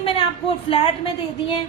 नहीं मैंने आपको फ्लैट में दे दिए हैं,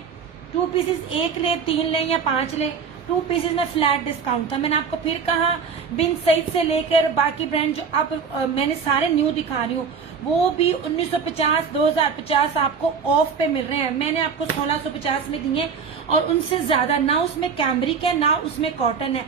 2 पीसेस 1 ले 3 ले या 5 ले, 2 पीसेस में फ्लैट डिस्काउंट था। मैंने आपको फिर कहा बिन सईद से लेकर बाकी ब्रांड जो अब मैंने सारे न्यू दिखा रही हूँ वो भी 1950 2050 आपको ऑफ पे मिल रहे हैं। मैंने आपको 1650 में दिए और उनसे ज्यादा ना उसमें कैमरिक है ना उसमें कॉटन है,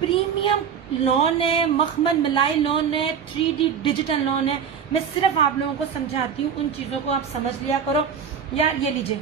प्रीमियम लॉन है, मखमल मलाई लॉन है, 3D डिजिटल लॉन है। मैं सिर्फ आप लोगों को समझाती हूँ, उन चीजों को आप समझ लिया करो। यार ये लीजिए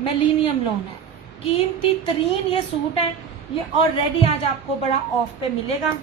मिलीनियम लॉन है, कीमती तरीन ये सूट है, ये ऑलरेडी आज आपको बड़ा ऑफ पे मिलेगा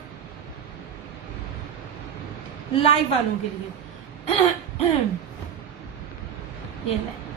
लाइव वालों के लिए।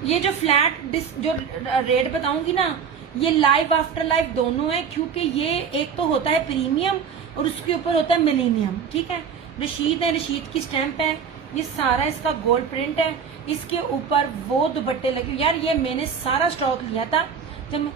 ये जो फ्लैट जो रेट बताऊंगी ना, ये लाइव आफ्टर लाइव दोनों है, क्योंकि ये एक तो होता है प्रीमियम और उसके ऊपर होता है मिलीनियम। ठीक है, रशीद है, रशीद की स्टैंप है, ये सारा इसका गोल्ड प्रिंट है, इसके ऊपर वो दुपट्टे लगे। यार ये मैंने सारा स्टॉक लिया था जब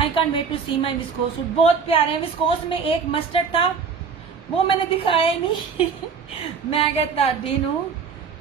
I can't wait to see my viscose suit, बहुत प्यारे हैं। विस्कोस में एक मस्टर्ड था वो मैंने दिखाया ही नहीं मैं कहता दिन हूँ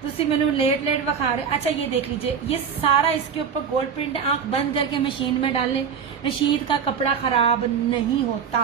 तुसी मैंने लेट विखा रहे। अच्छा ये देख लीजिए, ये सारा इसके ऊपर गोल्ड प्रिंट है, आंख बंद करके मशीन में डालें, रशीद का कपड़ा खराब नहीं होता।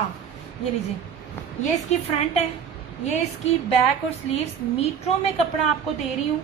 ये लीजिए, ये इसकी फ्रंट है, ये इसकी बैक और स्लीव्स, मीटरों में कपड़ा आपको दे रही हूँ।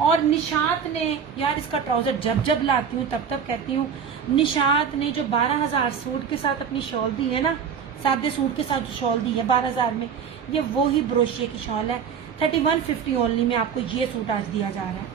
और निशात ने, यार इसका ट्राउजर जब जब लाती हूँ तब तब कहती हूँ, निशात ने जो 12,000 सूट के साथ अपनी शॉल दी है ना, सादे सूट के साथ जो शॉल दी है 12,000 में, ये वो ही ब्रोशिया की शॉल है। 3150 ओनली में आपको ये सूट आज दिया जा रहा है।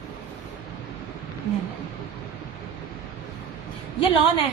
ये लॉन है,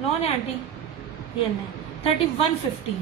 लॉन है आंटी, ये नहीं 3150।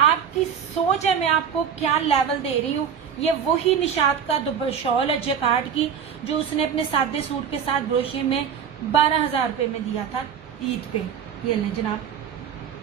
आपकी सोच है मैं आपको क्या लेवल दे रही हूँ। ये वही निशात का शॉल है जैकार्ड की, जो उसने अपने सादे सूट के साथ ब्रोशिये में 12,000 रुपए में दिया था ईद पे। ये ले जनाब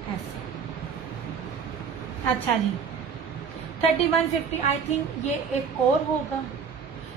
ऐसे। अच्छा जी 3150 आई थिंक ये एक और होगा।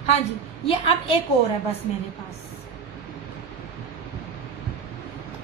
हाँ जी ये अब एक और है बस मेरे पास।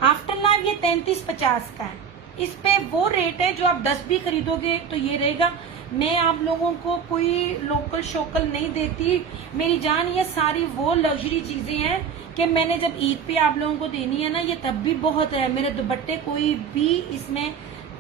आफ्टर लाइफ ये 3350 का है, इस पे वो रेट है जो आप 10 भी खरीदोगे तो ये रहेगा। मैं आप लोगों को कोई लोकल शोकल नहीं देती मेरी जान, ये सारी वो लग्जरी चीजें हैं कि मैंने जब ईद पे आप लोगों को देनी है ना, ये तब भी बहुत है। मेरे दुपट्टे कोई भी इसमें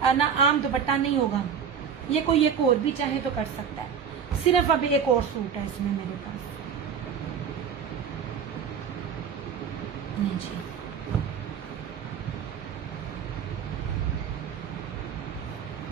ना आम दुपट्टा नहीं होगा, ये कोई एक और भी चाहे तो कर सकता है। सिर्फ अभी एक और सूट है इसमें मेरे पास। नहीं जी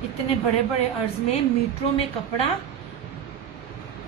इतने बड़े बड़े अर्ज में मीटरों में कपड़ा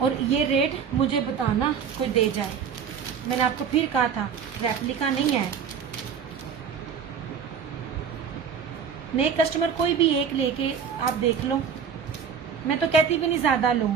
और ये रेट मुझे बताना कोई दे जाए। मैंने आपको फिर कहा था रेप्लिका नहीं है। नए कस्टमर कोई भी एक लेके आप देख लो, मैं तो कहती भी नहीं ज्यादा लो।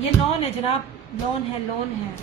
ये लॉन है जनाब, लॉन है, लॉन है।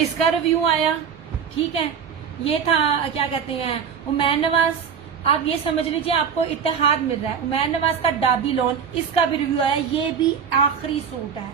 इसका रिव्यू आया, ठीक है। ये था क्या कहते हैं उमैर नवाज, आप ये समझ लीजिए आपको इत्तेहाद मिल रहा है। उमैर नवाज का डाबी लॉन, इसका भी रिव्यू आया, ये भी आखिरी सूट है।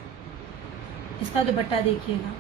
इसका दुपट्टा देखिएगा,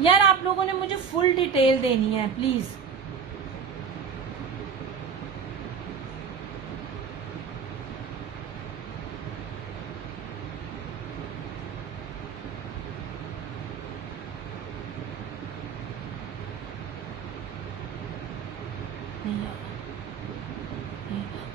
यार आप लोगों ने मुझे फुल डिटेल देनी है प्लीज।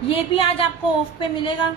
ये भी आज आपको ऑफ पे मिलेगा,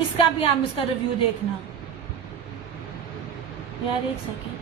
इसका भी आप इसका रिव्यू देखना। यार एक सेकेंड,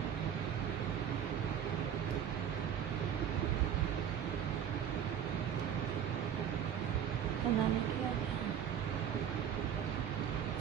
बनाने किया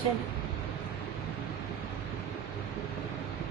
चल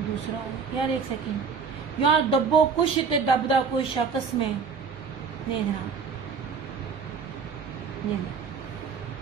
दूसरा। यार एक सेकेंड, यार दब्बो कुछ ते दबदा कोई शख्स में नहीं जनाब।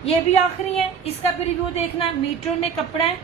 ये भी आखिरी है, इसका भी रिव्यू देखना। मीटर में कपड़ा है,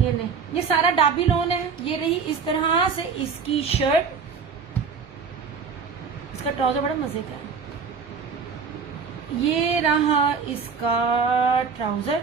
ये नहीं, ये सारा डाबी लोन है। ये रही इस तरह से इसकी शर्ट, इसका ट्राउजर बड़ा मजे का है। ये रहा इसका trouser,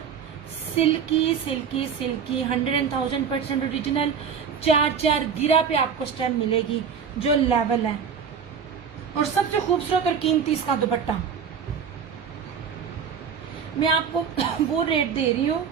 silky silky silky 100,000% original, 4 गिरा पे आपको स्टेम मिलेगी जो लेवल है। और सबसे खूबसूरत और कीमती इसका दुपट्टा, मैं आपको वो रेट दे रही हूँ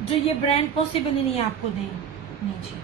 जो ये ब्रांड पॉसिबल ही नहीं आपको दे। नहीं जी,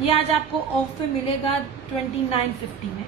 ये आज आपको ऑफ पे मिलेगा 2950 में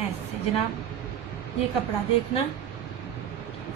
ऐसे जनाब। ये कपड़ा देखना,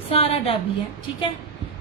सारा डाबी है, ठीक है,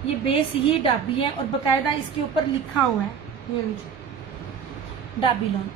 ये बेस ही डाबी है और बकायदा इसके ऊपर लिखा हुआ है, ये लीजिए डाबी lawn,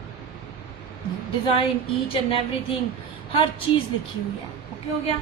design each and everything, हर चीज लिखी हुई है। ओके हो गया,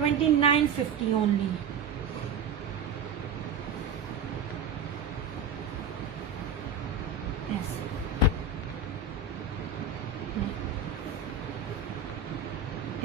2950 ओनली।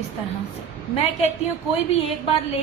इस तरह से मैं कहती हूँ कोई भी एक बार ले,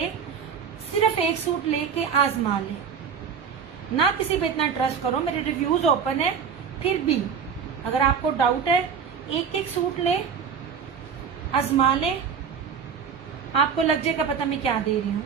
सिर्फ एक सूट लेके आजमा ले, ना किसी पे इतना ट्रस्ट करो। मेरे रिव्यूज ओपन है, फिर भी अगर आपको डाउट है एक एक सूट ले, आजमा ले, आपको लग जाएगा पता मैं क्या दे रही हूँ।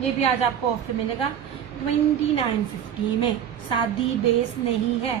ये भी आज आपको ऑफ पे मिलेगा 2950 में, सादी बेस नहीं है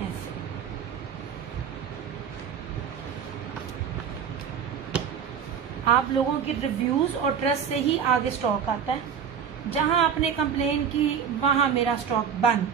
ऐसे। आप लोगों की रिव्यूज और ट्रस्ट से ही आगे स्टॉक आता है। जहां आपने कंप्लेन की वहां मेरा स्टॉक बंद,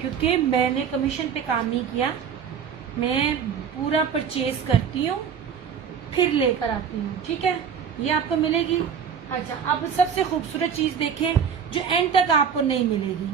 क्योंकि मैंने कमीशन पे काम नहीं किया, मैं पूरा परचेज करती हूँ फिर लेकर आती हूँ, ठीक है। ये आपको मिलेगी। अच्छा, अब सबसे खूबसूरत चीज देखें जो एंड तक आपको नहीं मिलेगी,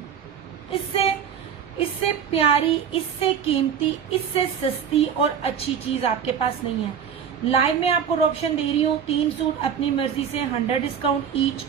इससे प्यारी, इससे कीमती, इससे सस्ती और अच्छी चीज आपके पास नहीं है। लाइव में आपको ऑप्शन दे रही हूँ, 3 सूट अपनी मर्जी से 100 डिस्काउंट ईच,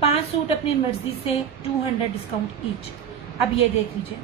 5 सूट अपनी मर्जी से 200 डिस्काउंट ईच। अब ये देख लीजिए,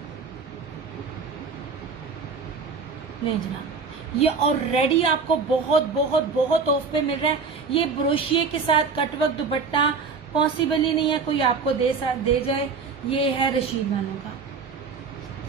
नहीं जनाब, ये ऑलरेडी आपको बहुत बहुत बहुत ऑफ पे मिल रहा है। ये ब्रोशिये के साथ कटवर्क दुपट्टा पॉसिबल ही नहीं है कोई आपको दे जाए। ये है रशीद वालों का।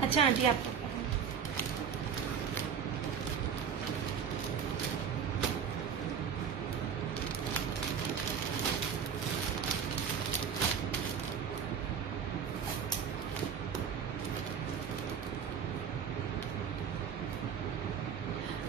अच्छा आंटी, आपको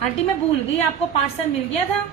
आंटी मैं भूल गई, आपको पार्सल मिल गया था?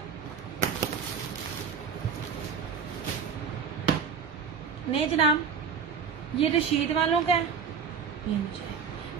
नहीं जनाब, ये रशीद वालों का है। ये मुझे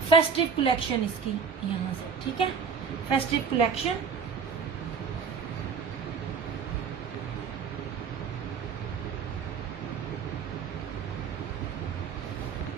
फेस्टिव कलेक्शन इसकी यहाँ से, ठीक है, फेस्टिव कलेक्शन।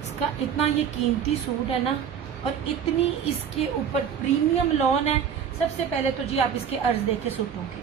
इसका इतना ये कीमती सूट है ना, और इतनी इसके ऊपर प्रीमियम लॉन है। सबसे पहले तो जी आप इसके अर्ज देखे सूटों के,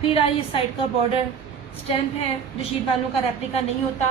फिर आइए साइड का बॉर्डर स्टैम्प है, रशीद वालों का रेप्लिका नहीं होता।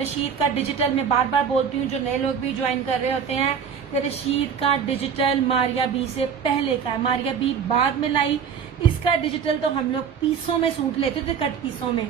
रशीद का डिजिटल, मैं बार बार बोलती हूँ, जो नए लोग भी ज्वाइन कर रहे होते हैं, कि रशीद का डिजिटल मारिया बी से पहले का है, मारिया बी बाद में लाई। इसका डिजिटल तो हम लोग पीसों में सूट लेते थे, कट पीसों में।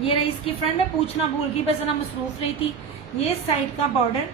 ये रही इसकी फ्रंट, में पूछना भूल गई, बस ना मसरूफ रही थी। ये साइड का बॉर्डर,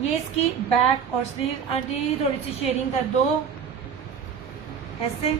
ये इसकी बैक और स्लीव। आंटी थोड़ी सी शेयरिंग कर दो ऐसे।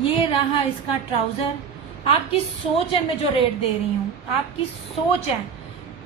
ये रहा इसका ट्राउजर। आपकी सोच है, मैं जो रेट दे रही हूँ आपकी सोच है,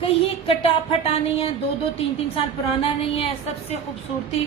कहीं कटा फटा नहीं है, 2-2 3-3 साल पुराना नहीं है। सबसे खूबसूरती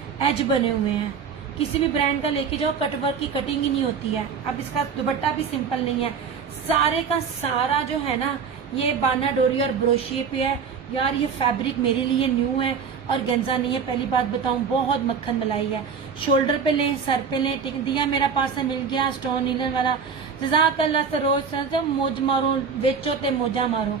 एज बने हुए हैं, किसी भी ब्रांड का लेके जाओ कटवर्क की कटिंग ही नहीं होती है। अब इसका दुपट्टा भी सिंपल नहीं है, सारे का सारा जो है ना ये बाना डोरी और ब्रोशिये पे है। यार ये फैब्रिक मेरे लिए न्यू है और गेंजा नहीं है, पहली बात बताऊं, बहुत मक्खन मलाई है। शोल्डर पे लें, सर पे लें, टिक दिया मेरा पास मिल गया स्टोन नीलन वाला। जज़ाकल्लाह सरोज सर, मौज मारो, बेचो ते मौजा मारो।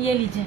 ये लीजिए,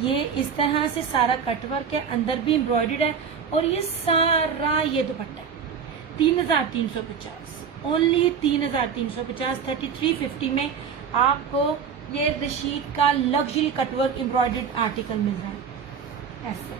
ये इस तरह से सारा कटवर्क है, अंदर भी एम्ब्रॉयडर्ड है, और ये सारा ये दुपट्टा 3350, ओनली 3350, 3350 में आपको ये रशीद का लग्जरी कटवर्क एम्ब्रॉयडर्ड आर्टिकल मिल रहा है ऐसे।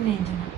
नहीं जनाब,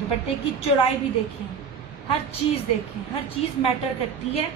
दुपट्टे की चौड़ाई भी देखें, हर चीज देखें, हर चीज मैटर करती है।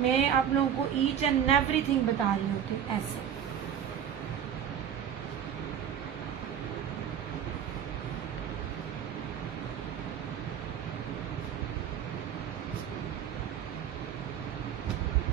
मैं आप लोगों को ईच एंड एवरीथिंग बता रही होती हूँ ऐसे।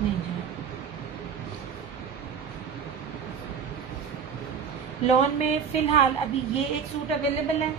नहीं जी, लॉन में फिलहाल अभी ये एक सूट अवेलेबल है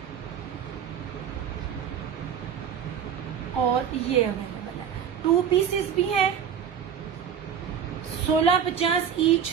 और ये अवेलेबल है। 2 पीसेस भी है, 1650 ईच।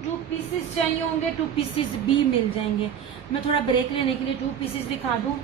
2 पीसेस चाहिए होंगे 2 पीसेस भी मिल जाएंगे। मैं थोड़ा ब्रेक लेने के लिए 2 पीसेस दिखा दूं।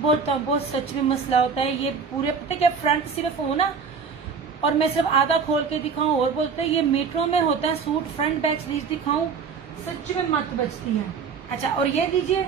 बहुत सच में मसला होता है ये पूरे, पता क्या फ्रंट सिर्फ हो ना और मैं सिर्फ आधा खोल के दिखाऊं और बोलते हैं ये मेट्रो में होता है सूट फ्रंट बैक स्लीव दिखाऊं, सच में मत बचती है। अच्छा, और ये दीजिए,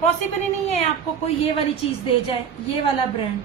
पॉसिबल ही नहीं है आपको कोई ये वाली चीज दे जाए, ये वाला brand.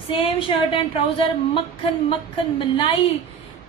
Same shirt and trouser, मक्खन मक्खन मलाई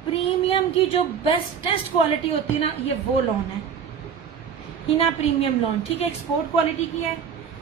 प्रीमियम की जो बेस्टेस्ट क्वालिटी होती है ना, ये वो लॉन है, हिना प्रीमियम लॉन, ठीक है, एक्सपोर्ट क्वालिटी की है।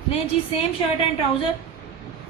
नहीं जी, सेम शर्ट एंड ट्राउजर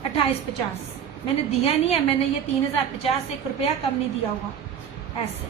2850 मैंने दिया नहीं है, मैंने ये 3050 से 1 रुपया कम नहीं दिया हुआ। ऐसे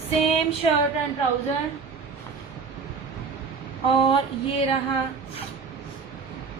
सेम शर्ट एंड ट्राउजर, और ये रहा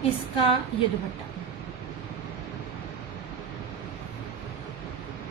इसका ये दुपट्टा,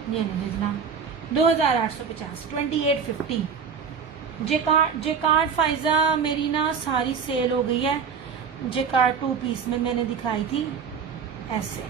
ये नहीं लेना, 2850, 2850। जेकार्ड फाइजा मेरी ना सारी सेल हो गई है। जेकार्ड 2 पीस में मैंने दिखाई थी ऐसे।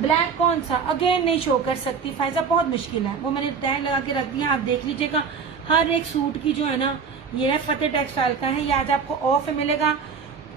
ब्लैक कौन सा अगेन नहीं शो कर सकती फाइजा, बहुत मुश्किल है, वो मैंने टैग लगा के रख दिया, आप देख लीजिएगा। हर एक सूट की जो है ना, ये है फतेह टेक्सटाइल का है, ये आज आपको ऑफ मिलेगा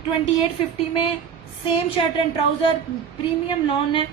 2850 में। Same shirt and trouser, premium lawn है,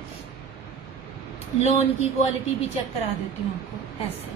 लॉन की क्वालिटी भी चेक करा देती हूँ आपको। ऐसे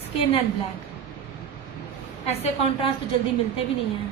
स्किन एंड ब्लैक, ऐसे कॉन्ट्रास्ट तो जल्दी मिलते भी नहीं है।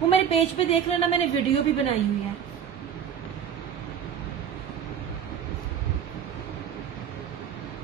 वो मेरे पेज पे देख लेना, मैंने वीडियो भी बनाई हुई है।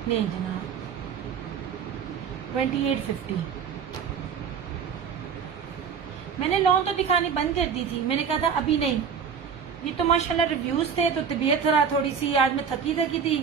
नहीं जनाब, 2850 मैंने लॉन तो दिखानी बंद कर दी थी, मैंने कहा था अभी नहीं। ये तो माशाल्लाह रिव्यूज थे, तो तबीयत थोड़ी सी आज मैं थकी थी,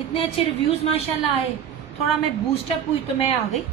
इतने अच्छे रिव्यूज माशाल्लाह आए, थोड़ा मैं बूस्टअप हुई तो मैं आ गई।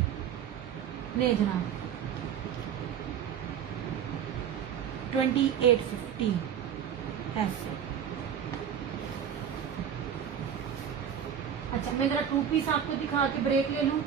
नहीं जनाब, 2850 ऐसे। अच्छा, मैं जरा 2 पीस आपको दिखा के ब्रेक ले लूं।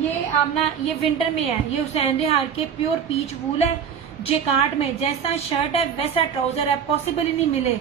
ये आपना ये विंटर में है, ये हुसैन रिहार के प्योर पीच वूल है, जेकार्ड में, जैसा शर्ट है वैसा ट्राउजर है, पॉसिबल ही नहीं मिले।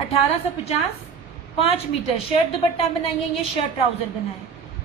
1850, 5 मीटर शर्ट दुपट्टा बनाइए, ये शर्ट ट्राउजर बनाए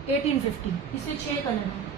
1850, इसमें 6 कलर है।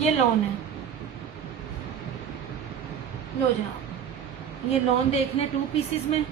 ये लॉन है, लो जाओ, ये लॉन देख लें 2 पीसेस में।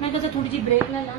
मैं कहता थोड़ी सी ब्रेक ले ला।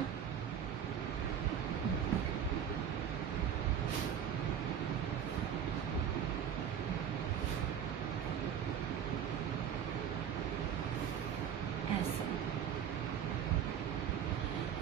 ऐसे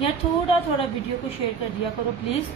यार थोड़ा थोड़ा वीडियो को शेयर कर दिया करो प्लीज।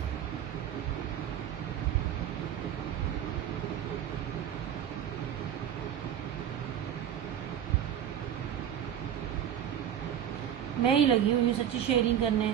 मैं ही लगी हुई हूँ सच्ची शेयरिंग करने।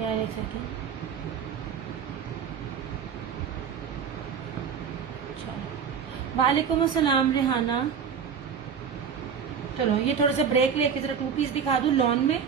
यार एक सेकेंड, वालेकुम अस्सलाम रिहाना। चलो ये थोड़ा सा ब्रेक लेके जरा 2 पीस दिखा दूं लॉन में।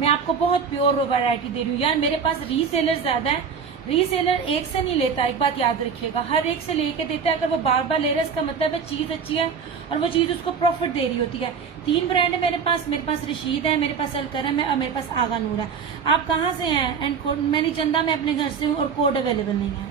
मैं आपको बहुत प्योर वैरायटी दे रही हूँ यार, मेरे पास रीसेलर ज्यादा है, रीसेलर एक से नहीं लेता, एक बात याद रखिएगा, हर एक से लेके देता है। अगर वो बार बार ले रहा है इसका मतलब है चीज अच्छी है और वो चीज उसको प्रॉफिट दे रही होती है। 3 ब्रांड है मेरे पास रशीद है, मेरे पास अलकरम है और मेरे पास आगा नूर है। आप कहाँ से हैं? एंड कोड मैंने चंदा, मैं अपने घर से हूँ और कोड अवेलेबल नहीं है,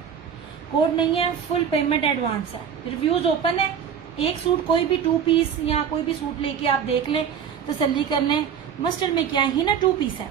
कोड नहीं है, फुल पेमेंट एडवांस है। रिव्यूज ओपन है, एक सूट कोई भी 2 पीस या कोई भी सूट लेके आप देख लें, तसल्ली कर लें। मस्टर्ड में क्या है ना, 2 पीस है।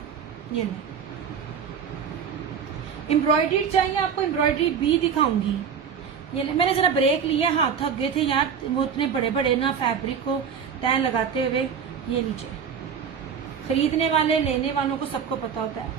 ये नहीं, एम्ब्रॉयडरी चाहिए आपको, एम्ब्रॉयडरी भी दिखाऊंगी। ये मैंने जरा ब्रेक लिया, हाथ थक गए थे यार, वो इतने बड़े बड़े ना फैब्रिक को तय लगाते हुए। ये नीचे खरीदने वाले लेने वालों को सबको पता होता है।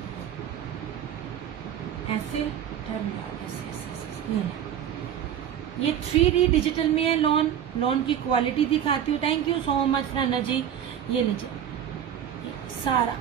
ऐसे टर्न ऐसे ऐसे, ऐसे। ये 3D डिजिटल में है लॉन। लॉन की क्वालिटी दिखाती हूँ। Thank you so much Rana ji. ये लीजिए सारा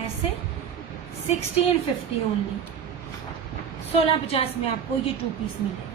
ऐसे 1650 ओनली, 1650 में आपको ये 2 पीस मिलेगा।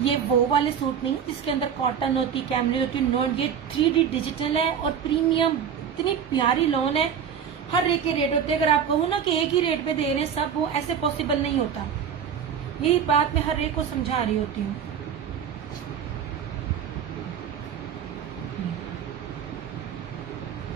ये वो वाले सूट नहीं जिसके अंदर कॉटन होती, कैमरी होती, नॉन। ये 3D डिजिटल है और प्रीमियम, इतनी प्यारी लॉन है। हर एक के रेट होते हैं। अगर आप कहो ना कि एक ही रेट पे दे रहे हैं सब, वो ऐसे पॉसिबल नहीं होता। यही बात मैं हर एक को समझा रही होती हूँ।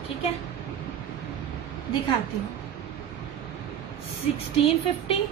ठीक है, दिखाती हूँ। 1650।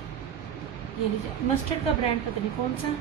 ये लीजिए, मस्टर्ड का ब्रांड पता नहीं कौन सा,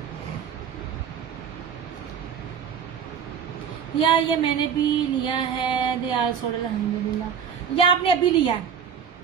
या ये मैंने भी लिया है। दयाल सोडल अल्हम्दुलिल्लाह। ये आपने अभी लिया है,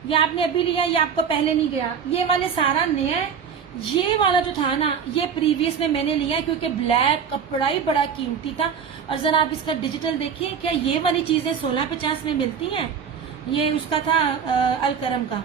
ये आपने अभी लिया, ये आपको पहले नहीं गया। ये वाले सारा नया है। ये वाला जो था ना, ये प्रीवियस में मैंने लिया क्योंकि ब्लैक कपड़ा ही बड़ा कीमती था। और जरा आप इसका डिजिटल देखिए, क्या ये वाली चीजें 1650 में मिलती हैं। ये उसका था अलकरम का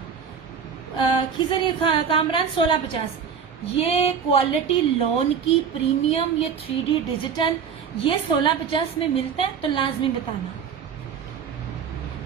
खिजर, ये कामरान 1650। ये क्वालिटी लॉन की प्रीमियम, ये 3D डिजिटल, ये 1650 में मिलता है तो लाजमी बताना।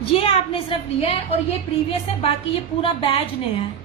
ये आपने सिर्फ लिया है और ये प्रीवियस है, बाकी ये पूरा बैज नया है।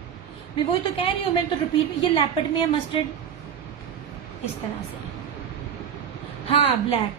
मैं वही तो कह रही हूँ, मैं तो रिपीट। ये लेपर्ड में है, मस्टर्ड इस तरह से। हाँ ब्लैक,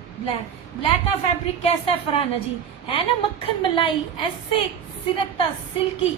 ब्लैक का फैब्रिक कैसा है फरहाना जी, है ना मक्खन मलाई, ऐसे सिरकता सिल्की।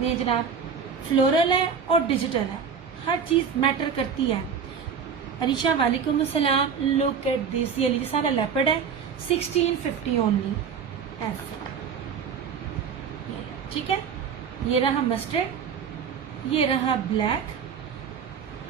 नहीं जनाब, फ्लोरल है और डिजिटल है, हर चीज मैटर करती है। अरीशा वालेकुम अस्सलाम। लुक एट दिस, ये लीजिए सारा लेपर्ड है, 1650 ओनली ऐसे। ठीक है, ये रहा मस्टर्ड, ये रहा ब्लैक।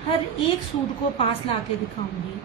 हर एक सूट को पास ला के दिखाऊंगी।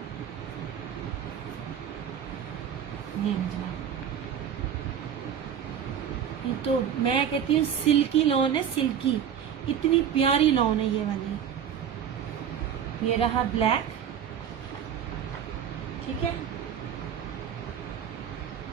ये तो मैं कहती हूँ सिल्की लॉन है, सिल्की, इतनी प्यारी लॉन है ये वाली। ये रहा ब्लैक। ठीक है,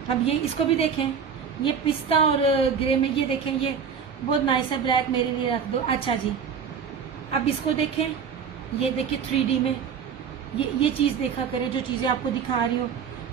अब ये इसको भी देखें, ये पिस्ता और ग्रे में, ये देखें, ये बहुत नाइस है। ब्लैक मेरे लिए रख दो। अच्छा जी, अब इसको देखें, ये देखिए 3D में। ये चीज देखा करें जो चीजें आपको दिखा रही हूँ।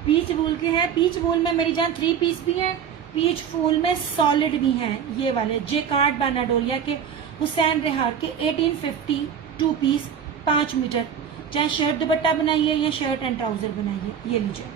पीच वूल के हैं, पीच वूल में मेरी जान 3 पीस भी हैं, पीच वूल में सॉलिड भी हैं। ये वाले जेकार्ड बानाडोरिया के हुसैन रेहार के 1850 2 पीस 5 मीटर, चाहे शर्ट दुपट्टा बनाइए या शर्ट एंड ट्राउजर बनाइए। ये लीजिए।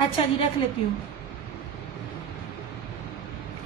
अच्छा जी, रख लेती हूँ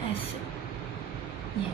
ऐसे। ये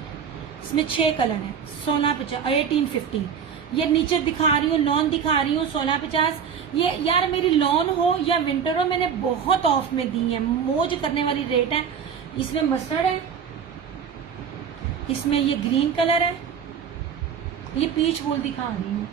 इसमें 6 कलर है, 1650 1850। ये नीचे दिखा रही हूँ, लॉन दिखा रही हूँ 1650। ये यार मेरी लॉन हो या विंटर हो, मैंने बहुत ऑफ में दी है, मौज करने वाली रेट है। इसमें मस्टर्ड है, इसमें ये ग्रीन कलर है, ये पीच वूल दिखा रही हूँ,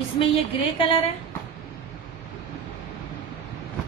इसमें ये ग्रे कलर है।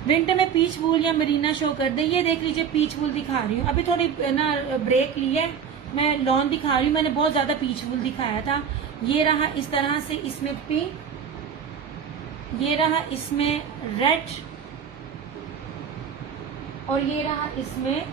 विंटर में पीच वूल या मरीना शो कर दे। ये देख लीजिए, पीच वूल दिखा रही हूँ। अभी थोड़ी ना ब्रेक ली है, मैं लॉन दिखा रही हूँ। मैंने बहुत ज्यादा पीच वूल दिखाया था। ये रहा इस तरह से, इसमें पिंक, ये रहा इसमें रेड, और ये रहा इसमें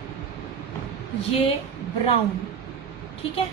ये ब्राउन। ठीक है,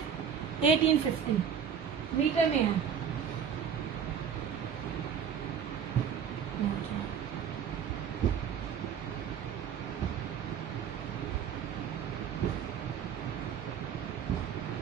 1850 मीटर में है।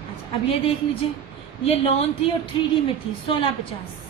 अच्छा, अब ये देख लीजिए, ये लॉन थी और 3D में थी, 1650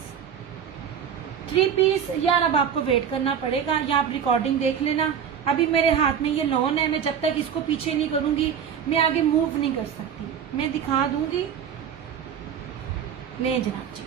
3 पीस। यार अब आपको वेट करना पड़ेगा, या आप रिकॉर्डिंग देख लेना। अभी मेरे हाथ में ये लॉन है, मैं जब तक इसको पीछे नहीं करूंगी मैं आगे मूव नहीं कर सकती। मैं दिखा दूंगी। नहीं जनाब जी,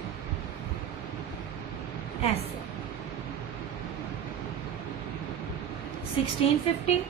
ऐसे 1650।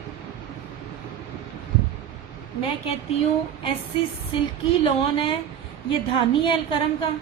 मैं कहती हूँ ऐसी सिल्की लॉन है। ये धानी है अलकरम का।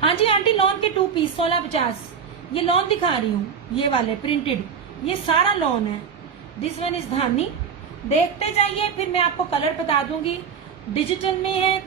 हाँ जी आंटी, लॉन के 2 पीस 1650। ये लॉन दिखा रही हूँ, ये वाले प्रिंटेड, ये सारा लॉन है। दिस वन इज धानी। देखते जाइए, फिर मैं आपको कलर बता दूंगी। डिजिटल में है,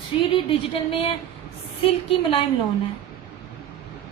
3D डिजिटल में है, सिल्की मुलायम लॉन है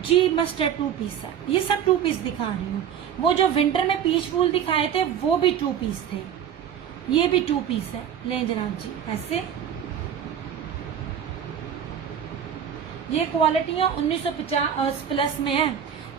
जी। मस्टर्ड 2 पीस है। ये सब 2 पीस दिखा रही हूँ। वो जो विंटर में पीच वूल दिखाए थे वो भी 2 पीस थे। ये भी 2 पीस है, लें जनाब जी। ऐसे ये क्वालिटियां 1950 प्लस में है।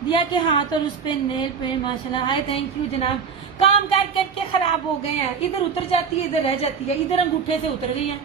दिया के हाथ और उस पे नेल पेंट माशाल्लाह। हाय थैंक यू जनाब। काम कर करके खराब हो गए हैं, इधर उतर जाती है, इधर रह जाती है, इधर अंगूठे से उतर गई है।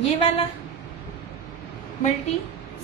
ये वाला मल्टी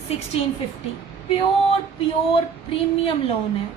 1650 प्योर प्रीमियम लॉन है,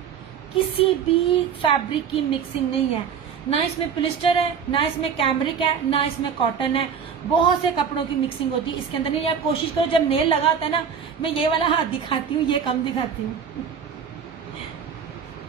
किसी भी फैब्रिक की मिक्सिंग नहीं है, ना इसमें पॉलिस्टर है, ना इसमें कैमरिक है, ना इसमें कॉटन है। बहुत से कपड़ों की मिक्सिंग होती है इसके अंदर नहीं। यार कोशिश करो, जब नेल लगा होता है ना, मैं ये वाला हाथ दिखाती हूँ, ये कम दिखाती हूँ।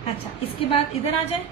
अच्छा, इसके बाद इधर आ जाए।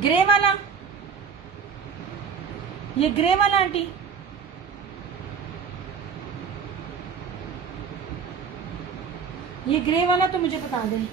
ग्रे वाला, ये ग्रे वाला आंटी, ये ग्रे वाला तो मुझे बता दें।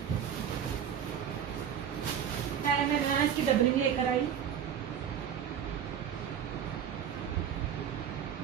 पहले मैं इसकी डबलिंग लेकर आई।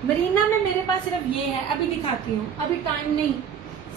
मरीना में मेरे पास सिर्फ ये है, अभी दिखाती हूँ, अभी टाइम नहीं,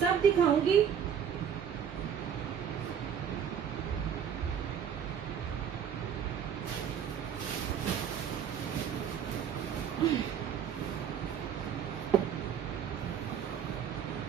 सब दिखाऊंगी।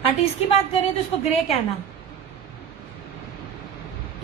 आंटी इसकी बात करें तो इसको ग्रे कहना।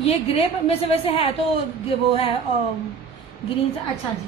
ये ग्रे में से वैसे है तो वो है ग्रीन। अच्छा जी,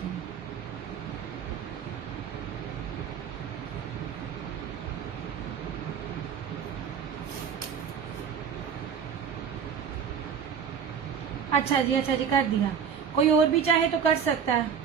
अच्छा जी, अच्छा जी, कर दिया। कोई और भी चाहे तो कर सकता है।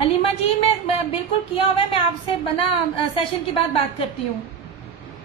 हलीमा जी मैं बिल्कुल किया हुआ है, मैं आपसे बना सेशन के बाद बात करती हूँ।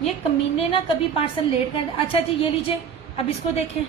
ये कमीने ना कभी पार्सल लेट कर। अच्छा जी, ये लीजिए, अब इसको देखें।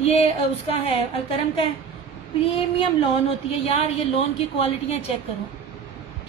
ये उसका है, अलकरम का है, प्रीमियम लॉन होती है यार। ये लॉन की क्वालिटियां चेक करो,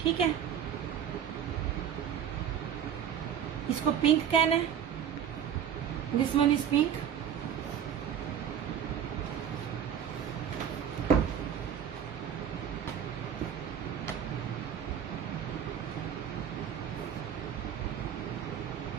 ठीक है। इसको पिंक कहना है, दिस वन इज पिंक।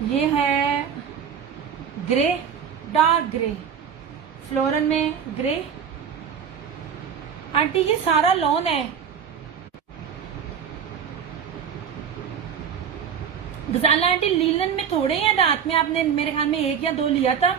ये है ग्रे, डार्क ग्रे, फ्लोरल में ग्रे। आंटी ये सारा लॉन है। गजाला आंटी लीलन में थोड़े हैं, रात में आपने मेरे ख्याल में 1 या 2 लिया था।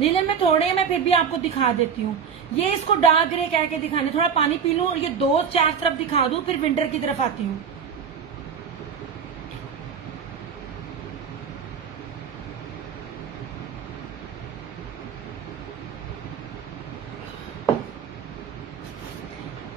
लीलन में थोड़े हैं, मैं फिर भी आपको दिखा देती हूँ। ये इसको डार्क ग्रे कह के दिखाने, थोड़ा पानी पी लूं और ये 2-4 तरफ दिखा दूं, फिर विंटर की तरफ आती हूँ।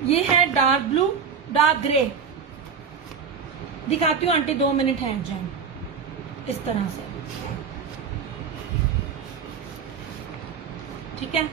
ये है डार्क ब्लू, डार्क ग्रे। दिखाती हूँ आंटी, 2 मिनट है जान, इस तरह से, ठीक है।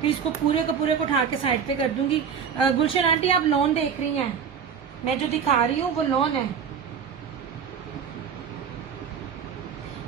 फिर इसको पूरे को उठा के साइड पे कर दूंगी। गुलशन आंटी आप लॉन देख रही हैं, मैं जो दिखा रही हूँ वो लॉन है।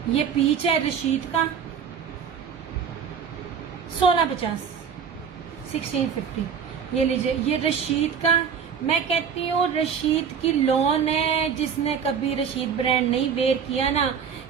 ये पीच है रशीद का, 1650, 1650। ये लीजिए, ये रशीद का। मैं कहती हूँ रशीद की लॉन है, जिसने कभी रशीद ब्रांड नहीं वेयर किया ना,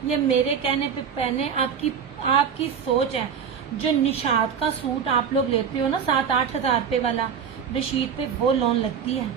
ये मेरे कहने पे पहने। आपकी सोच है। जो निशात का सूट आप लोग लेते हो ना 7-8 हजार रुपए वाला, रशीद पे वो लॉन लगती है।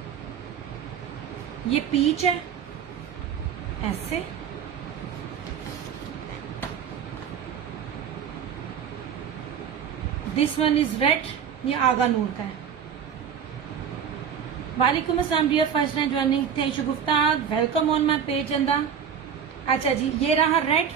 ये पीच है ऐसे, दिस वन इज रेड, ये आगा नूर का है। वालेकुम अस्सलाम dear, first time joining, thank you Gufta, welcome on my page Chanda. अच्छा जी, ये रहा रेड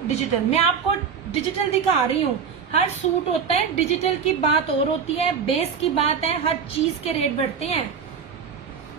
डिजिटल। मैं आपको डिजिटल दिखा रही हूँ। हर सूट होता है, डिजिटल की बात और होती है, बेस की बात है, हर चीज के रेट बढ़ते हैं।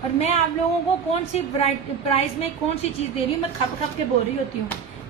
और मैं आप लोगों को कौन सी प्राइस में कौन सी चीज दे रही हूँ, मैं खप के बोल रही होती हूँ।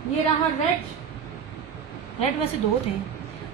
ये रहा रेड वैसे 2 थे,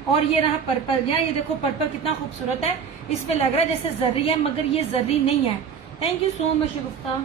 और ये रहा पर्पल। यार ये देखो पर्पल कितना खूबसूरत है, इसमें लग रहा है जैसे जर्री है, मगर ये जर्री नहीं है। Thank you so much Gufta.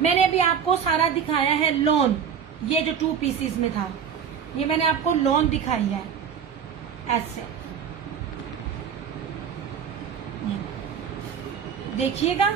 मैंने अभी आपको सारा दिखाया है लॉन, ये जो 2 पीसीज में था, ये मैंने आपको लॉन दिखाई है ऐसे। देखिएगा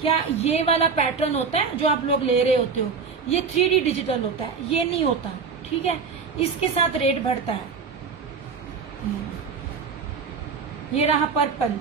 क्या ये वाला पैटर्न होता है जो आप लोग ले रहे होते हो, ये 3D डिजिटल होता है, ये नहीं होता, ठीक है। इसके साथ रेट बढ़ता है। ये रहा पर्पल,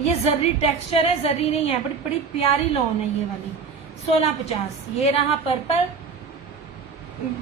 ये जर्री टेक्सचर है, जर्री नहीं है, बड़ी बड़ी प्यारी लॉन है ये वाली, 1650। ये रहा पर्पल,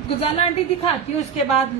गुजाला आंटी दिखाती हूँ इसके बाद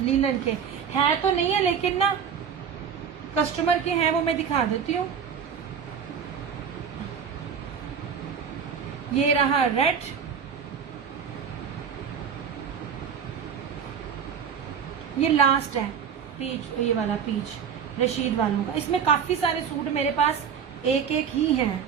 लीलन के है तो नहीं है, लेकिन ना कस्टमर के हैं वो मैं दिखा देती हूँ। ये रहा रेड, ये लास्ट है पीच, ये वाला पीच रशीद वालों का। इसमें काफी सारे सूट मेरे पास एक एक ही हैं।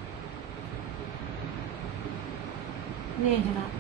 नहीं जनाब,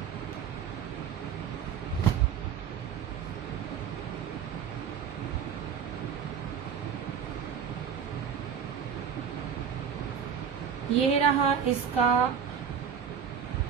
ये रहा इसका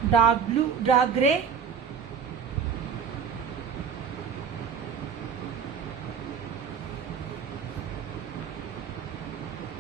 डार्क ब्लू, डार्क ग्रे,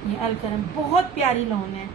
ये अलकरम, बहुत प्यारी लॉन है।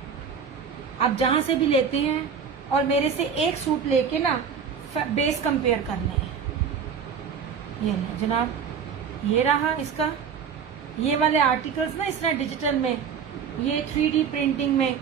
आप जहां से भी लेते हैं और मेरे से एक सूट लेके ना बेस कंपेयर कर लें। ये ले जनाब, ये रहा इसका, ये वाले आर्टिकल्स ना इस तरह डिजिटल में, ये 3D प्रिंटिंग में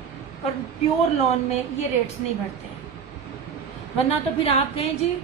और प्योर लॉन में ये रेट्स नहीं बढ़ते हैं। वरना तो फिर आप कहें जी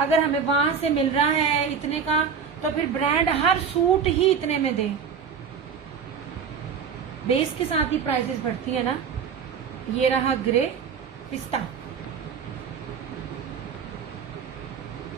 अगर हमें वहां से मिल रहा है इतने का तो फिर ब्रांड हर सूट ही इतने में दे, बेस के साथ ही प्राइसेस बढ़ती है ना। ये रहा ग्रे पिस्ता,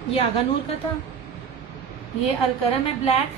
ये आगा नूर का था। ये अलकरम है ब्लैक,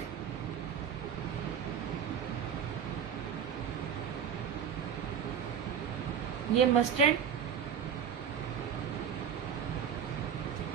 ये मस्टर्ड,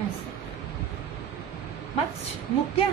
ऐसे मत मुक क्या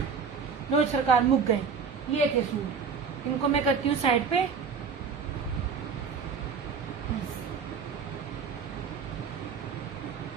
रोज सरकार मुक गए। ये थे सूट, इनको मैं करती हूँ साइड पे।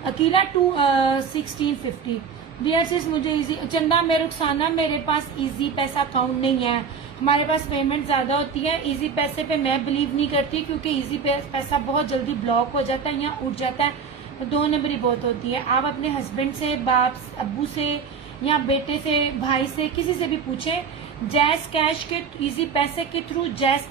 अकीला 1650। डियर सिस मुझे इजी चंदा में रुखसाना, मेरे पास इजी पैसा अकाउंट नहीं है, हमारे पास पेमेंट ज्यादा होती है। इजी पैसे पे मैं बिलीव नहीं करती क्योंकि इजी पैसा बहुत जल्दी ब्लॉक हो जाता है या उठ जाता है, तो 2 नंबरी बहुत होती है। आप अपने हस्बैंड से, बाप अब्बू से या बेटे से, भाई से, किसी से भी पूछें। जैस कैश के इजी पैसे के थ्रू जैस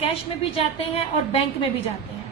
कैश में भी जाते हैं और बैंक में भी जाते हैं।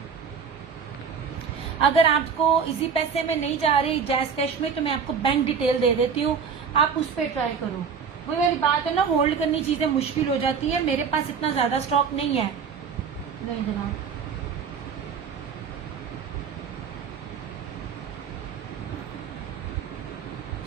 अगर आपको इजी पैसे में नहीं जा रही जैस कैश में, तो मैं आपको बैंक डिटेल दे देती हूँ, आप उस पर ट्राई करो। वही वाली बात है ना, होल्ड करनी चीजें मुश्किल हो जाती है। मेरे पास इतना ज्यादा स्टॉक नहीं है। नहीं जनाब,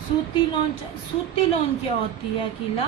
सूती लोन क्या होती है अकीला?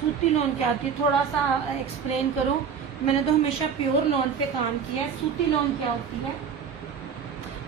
सूती लोन क्या होती है, थोड़ा सा एक्सप्लेन करो। मैंने तो हमेशा प्योर लोन पे काम किया है। सूती लोन क्या होती है?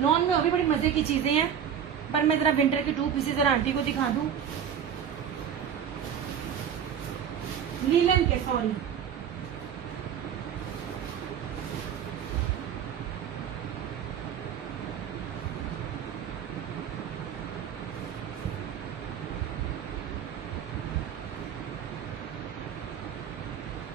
लोन में और भी बड़ी मजे की चीजें हैं, पर मैं जरा विंटर के 2 पीसेस जरा आंटी को दिखा दूं। लीलन के, सॉरी,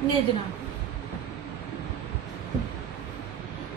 नहीं जनाब,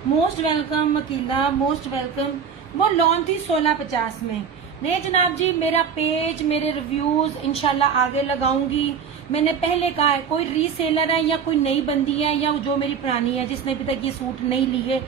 most welcome Akila, most welcome. वो लॉन थी 1650 में। नहीं जनाब जी, मेरा पेज, मेरे रिव्यूज इंशाल्लाह आगे लगाऊंगी। मैंने पहले कहा है, कोई रीसेलर है या कोई नई बंदी है या जो मेरी पुरानी है जिसने अभी तक ये सूट नहीं लिए,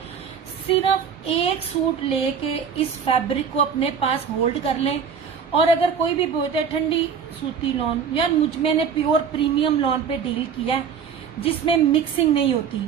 सिर्फ एक सूट लेके इस फैब्रिक को अपने पास होल्ड कर लें। और अगर कोई भी बोलते है ठंडी सूती लॉन, यार मैंने प्योर प्रीमियम लॉन पे डील किया है जिसमें मिक्सिंग नहीं होती।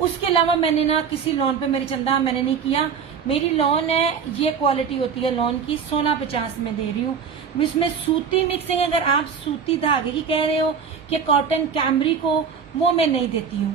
उसके अलावा मैंने ना किसी लॉन पे मेरी चंदा मैंने नहीं किया। मेरी लॉन है, ये क्वालिटी होती है लॉन की, 1650 में दे रही हूँ। इसमें सूती मिक्सिंग, अगर आप सूती धागे की कह रहे हो कि कॉटन कैमरी को, वो मैं नहीं देती हूँ।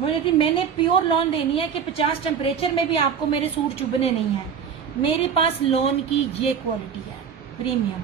मैंने प्योर लॉन देनी है कि 50 टेम्परेचर में भी आपको मेरे सूट चुभने नहीं है। मेरे पास लॉन की ये क्वालिटी है प्रीमियम।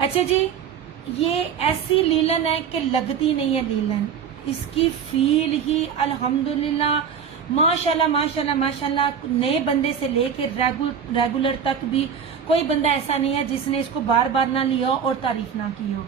अच्छा जी, ये ऐसी लीलन है कि लगती नहीं है लीलन, इसकी फील ही अल्हम्दुलिल्लाह माशाल्लाह माशाल्लाह माशाल्लाह, नए बंदे से लेके रेगुलर तक भी कोई बंदा ऐसा नहीं है जिसने इसको बार बार ना लिया और तारीफ ना की हो।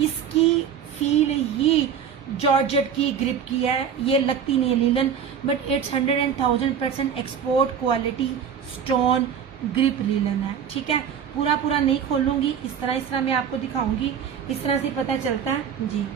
इसकी फील ही जॉर्जेट की ग्रिप की है, ये लगती नहीं है linen, but it's 100,000% export quality stone grip linen है। ठीक है, पूरा पूरा नहीं खोलूंगी, इस तरह मैं आपको दिखाऊंगी, इस तरह से पता चलता है जी।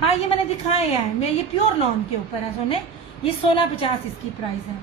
हाँ, ये मैंने दिखाया है, मैं ये प्योर लॉन के ऊपर है सोने, ये 1650 इसकी प्राइस है।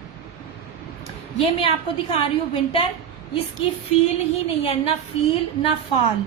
ये मैं आपको दिखा रही हूँ विंटर, इसकी फील ही नहीं है, ना फील ना फाल।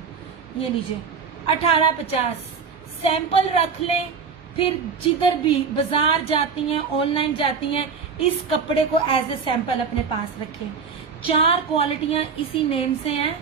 ये लीजिए 1850, सैंपल रख लें, फिर जिधर भी बाजार जाती हैं, ऑनलाइन जाती हैं, इस कपड़े को एज ए सैंपल अपने पास रखें। 4 क्वालिटियां इसी नेम से हैं,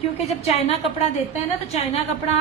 क्योंकि जब चाइना कपड़ा देता है ना, तो चाइना कपड़ा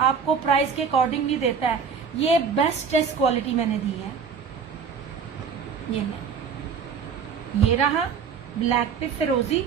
आपको प्राइस के अकॉर्डिंग नहीं देता है। ये बेस्ट क्वालिटी मैंने दी है। ये रहा ब्लैक पे फिरोजी,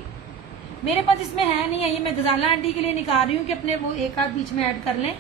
मेरे पास इसमें है नहीं है, ये मैं गजाला आंटी के लिए निकाल रही हूँ कि अपने वो एक आध बीच में ऐड कर लें।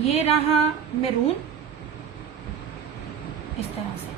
ये रहा मैरून, इस तरह से।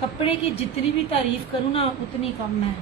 कपड़े की जितनी भी तारीफ करूँ ना उतनी कम है।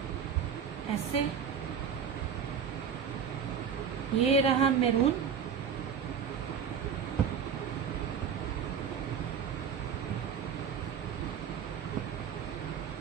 ऐसे ये रहा मैरून,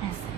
ऐसे।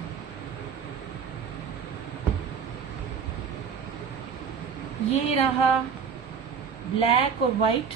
ये रहा ब्लैक और वाइट,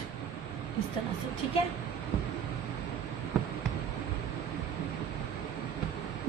इस तरह से। ठीक है,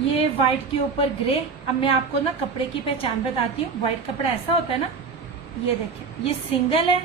ये व्हाइट के ऊपर ग्रे। अब मैं आपको ना कपड़े की पहचान बताती हूँ। व्हाइट कपड़ा ऐसा होता है ना, ये देखें, ये सिंगल है,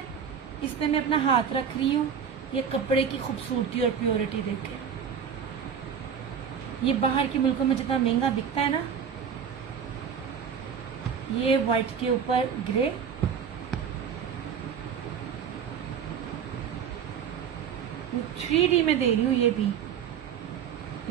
इसमें मैं अपना हाथ रख रही हूँ। ये कपड़े की खूबसूरती और प्योरिटी देखें। ये बाहर के मुल्कों में जितना महंगा बिकता है ना, ये व्हाइट के ऊपर ग्रे। मैं 3D में दे रही हूँ। ये भी,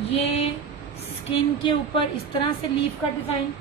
ये स्किन के ऊपर इस तरह से लीफ का डिजाइन,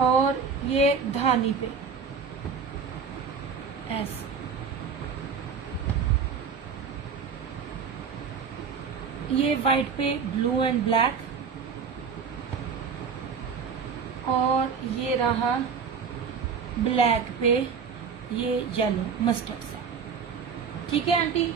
और ये धानी पे ऐसे। ये वाइट पे ब्लू एंड ब्लैक, और ये रहा ब्लैक पे ये येलो मस्टर्ड सा। ठीक है आंटी,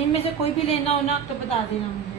इनमें से कोई भी लेना हो ना तो बता देना मुझे।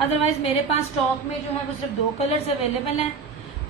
अदरवाइज मेरे पास स्टॉक में जो है वो सिर्फ 2 कलर्स अवेलेबल हैं,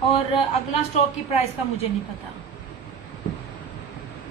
और अगला स्टॉक की प्राइस का मुझे नहीं पता।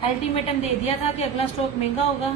अल्टीमेटम दे दिया था कि अगला स्टॉक महंगा होगा,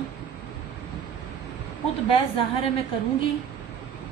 वो तो बस जाहिर है मैं करूंगी,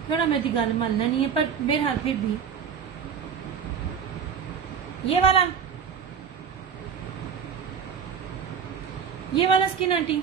थोड़ा मेरी गल मानना नहीं है, पर मेरे हाथ फिर भी ये वाला स्किन आंटी,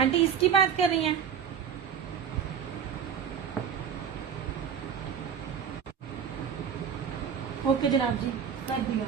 आंटी इसकी बात कर रही हैं? ओके जनाब जी, कर दिया।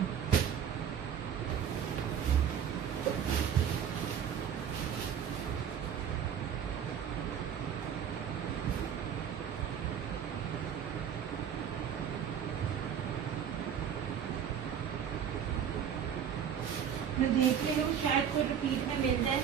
मैं देख रही हूँ शायद कोई रिपीट में मिल जाए।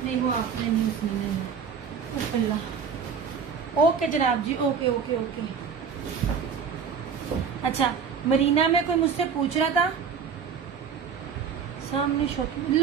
नहीं, वो आपने नहीं, उसमें नहीं। अल्लाह। ओके जनाब जी, ओके ओके ओके। अच्छा, मरीना में कोई मुझसे पूछ रहा था, सामने शॉपिंग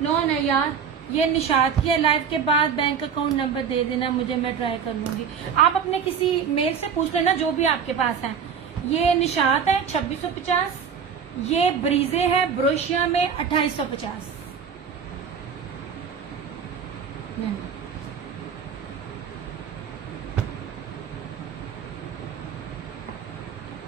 लोन है यार। ये निशात की है। लाइव के बाद बैंक अकाउंट नंबर दे देना मुझे, मैं ट्राई कर लूंगी। आप अपने किसी मेल से पूछ लेना जो भी आपके पास है। ये निशात है 2650, ये ब्रीजे है ब्रोशिया में 2850।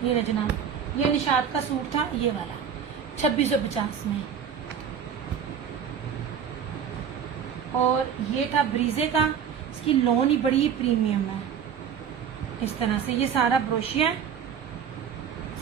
ये रजना, ये निशात का सूट था, ये वाला 2650 में। और ये था ब्रीजे का, इसकी लोन ही बड़ी प्रीमियम है इस तरह से। ये सारा ब्रोशिया है,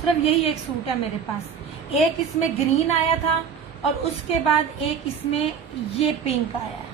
सिर्फ यही एक सूट है मेरे पास। एक इसमें ग्रीन आया था और उसके बाद एक इसमें ये पिंक आया।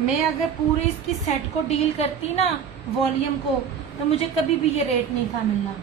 मैं अगर पूरे इसकी सेट को डील करती ना, वॉल्यूम को, तो मुझे कभी भी ये रेट नहीं था मिलना।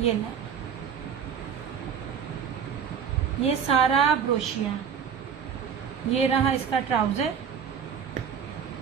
ये ना, ये सारा ब्रोशिया, ये रहा इसका ट्राउजर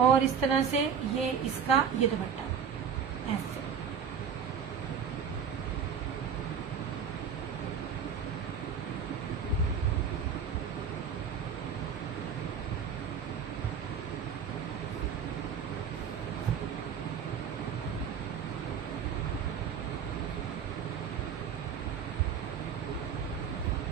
और इस तरह से ये इसका ये दुपट्टा ऐसे।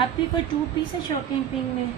आपकी कोई 2 पीस है शॉकिंग पिंक में?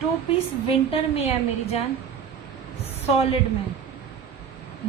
टू पीस विंटर में है मेरी जान, सॉलिड में।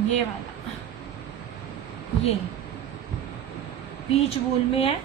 ये वाला, ये पीच वूल में है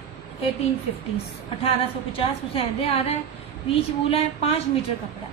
1850, 1850 उसे ऐसे आ रहा है। पीच वूल है, 5 मीटर कपड़ा,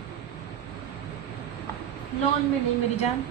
लॉन में नहीं मेरी जान।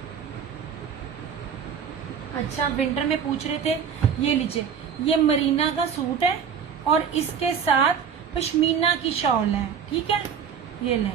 अच्छा, विंटर में पूछ रहे थे, ये लीजिए, ये मरीना का सूट है और इसके साथ पश्मीना की शॉल है, ठीक है। ये ले,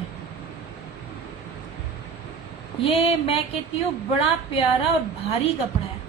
ये मैं कहती हूँ बड़ा प्यारा और भारी कपड़ा है।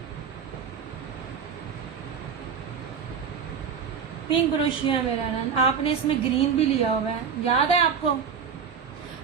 पिंक ब्रोशिया मेरा रन, आपने इसमें ग्रीन भी लिया हुआ है, याद है आपको?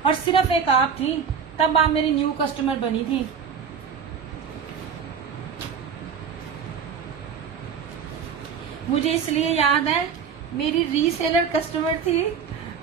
और सिर्फ एक आप थी तब, आप मेरी न्यू कस्टमर बनी थी। मुझे इसलिए याद है, मेरी रीसेलर कस्टमर थी,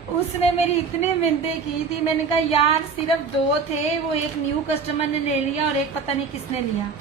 उसने मेरी इतनी मिन्नतें की थी। मैंने कहा यार सिर्फ 2 थे, वो एक न्यू कस्टमर ने ले लिया और एक पता नहीं किसने लिया।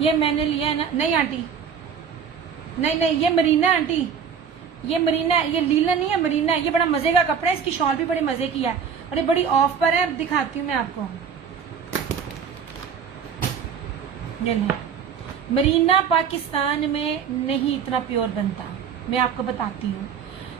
ये मैंने लिया है ना? नहीं आंटी, नहीं, ये मरीना आंटी, ये मरीना है, ये लीलन नहीं है, मरीना है। ये बड़ा मजे का कपड़ा है, इसकी शॉल भी बड़े मजे की है और ये बड़ी ऑफ पर है। दिखाती हूँ मैं आपको, ये मरीना पाकिस्तान में नहीं इतना प्योर बनता, मैं आपको बताती हूँ।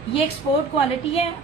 ये एक्सपोर्ट क्वालिटी है।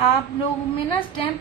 आप लोगों में ना स्टैम्प,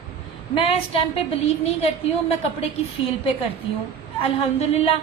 मैं स्टैम्प पे बिलीव नहीं करती हूँ, मैं कपड़े की फील पे करती हूँ। अल्हम्दुलिल्लाह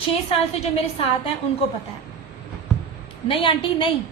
6 साल से जो मेरे साथ हैं उनको पता है। नहीं आंटी, नहीं,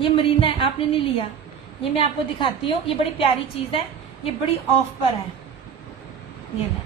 ये मरीना है, आपने नहीं लिया। ये मैं आपको दिखाती हूँ, ये बड़ी प्यारी चीज है, ये बड़ी ऑफ पर है। ये ले,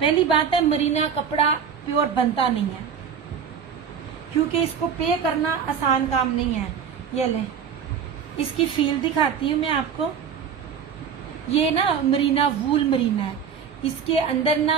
पहली बात है मरीना कपड़ा प्योर बनता नहीं है, क्योंकि इसको पे करना आसान काम नहीं है। ये ले, इसकी फील दिखाती हूँ मैं आपको। ये ना मरीना वूल मरीना है, इसके अंदर ना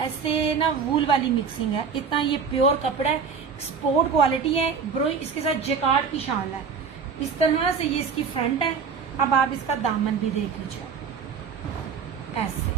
ऐसे ना वूल वाली मिक्सिंग है। इतना ये प्योर कपड़ा है, एक्सपोर्ट क्वालिटी है ब्रो। इसके साथ जेकार्ड की शाल है, इस तरह से ये इसकी फ्रंट है। अब आप इसका दामन भी देख लीजिए ऐसे,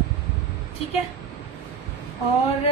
ठीक है। और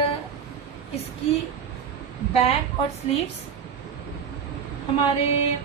इसकी बैक और स्लीव्स हमारे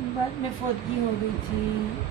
बाद में फौतगी हो गई थी।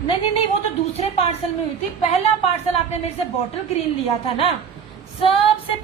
नहीं, वो तो दूसरे पार्सल में हुई थी। पहला पार्सल आपने मेरे से बॉटल ग्रीन लिया था ना, सबसे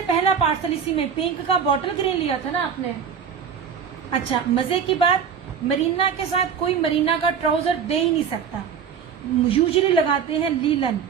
पहला पार्सल इसी में पिंक का बॉटल ग्रीन लिया था ना आपने। अच्छा, मजे की बात, मरीना के साथ कोई मरीना का ट्राउजर दे ही नहीं सकता, यूजुअली लगाते हैं लीलन।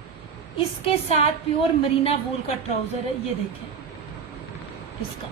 इसके साथ प्योर मरीना वूल का ट्राउजर है, ये देखें, इसका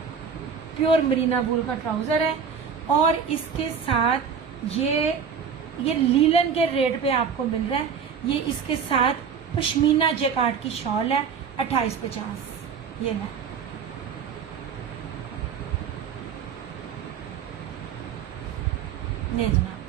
प्योर मरीना वूल का ट्राउजर है। और इसके साथ ये लीलन के रेट पे आपको मिल रहा है। ये इसके साथ पश्मीना जैकार्ड की शॉल है 2850। ये ना नहीं जनाब,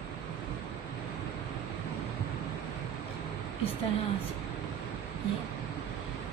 इस तरह से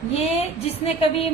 ये जिसने कभी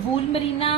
वूल मरीना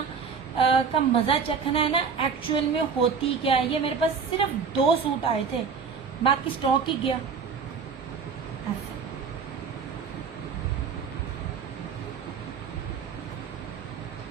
का मजा चखना है ना, एक्चुअल में होती क्या है, ये मेरे पास सिर्फ 2 सूट आए थे, बाकी स्टॉक ही गया।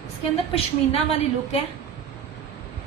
इसके अंदर पश्मीना वाली लुक है,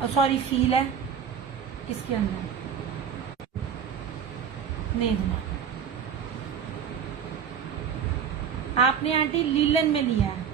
सॉरी फील है इसके अंदर। नहीं देना आपने आंटी लीलन में लिया है,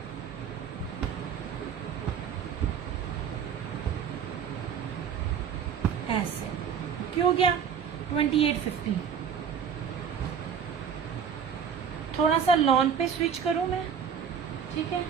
ऐसे क्यों गया 2850। थोड़ा सा लॉन पे स्विच करूं मैं, ठीक है।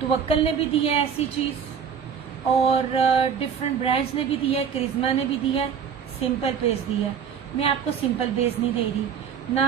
तुवक्कल ने भी दी है ऐसी चीज, और डिफरेंट ब्रांड्स ने भी दी है, करिश्मा ने भी दी है, सिंपल बेस दी है। मैं आपको सिंपल बेस नहीं दे रही ना,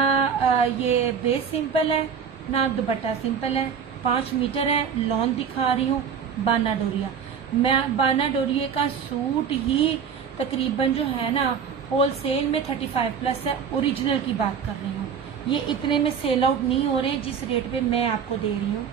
ये बेस सिंपल है ना दुपट्टा सिंपल है। 5 मीटर है, लॉन दिखा रही हूँ बाना डोरिया। मैं बाना डोरिया का सूट ही तकरीबन जो है ना होलसेल में 35+ है, ओरिजिनल की बात कर रही हूँ। ये इतने में सेल आउट नहीं हो रहे जिस रेट पे मैं आपको दे रही हूँ।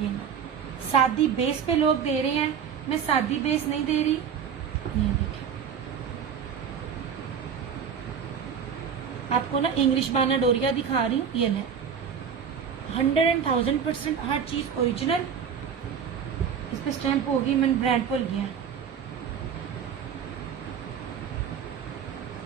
ये ना सादी बेस पे लोग दे रहे हैं, मैं सादी बेस नहीं दे रही। ये देखिए आपको ना इंग्लिश बाना डोरिया दिखा रही हूँ। ये ले 100% हर चीज ओरिजिनल। इस पे स्टैंप होगी, मैंने ब्रांड भूल गया,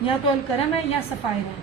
या तो अलकरम है या सफायर है।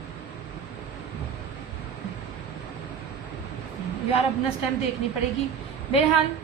यार अपना स्टैंप देखनी पड़ेगी। बहरहाल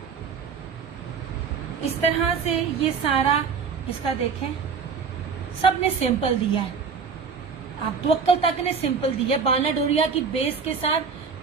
इस तरह से ये सारा इसका देखें, सबने सिंपल दिया है, आप तुवक्कल तक ने सिंपल दिया। बाना डोरिया की बेस के साथ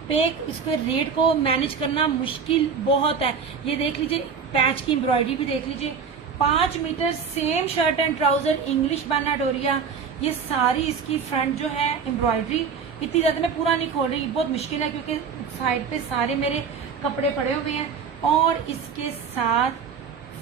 पे इसके रेट को मैनेज करना मुश्किल बहुत है। ये देख लीजिए पैच की एम्ब्रॉयडरी भी देख लीजिए, 5 metre same shirt and trouser English बाना डोरिया। ये सारी इसकी फ्रंट जो है एम्ब्रॉयडरी, इतनी ज्यादा मैं पूरा नहीं खोल रही, बहुत मुश्किल है क्योंकि साइड पे सारे मेरे कपड़े पड़े हुए हैं। और इसके साथ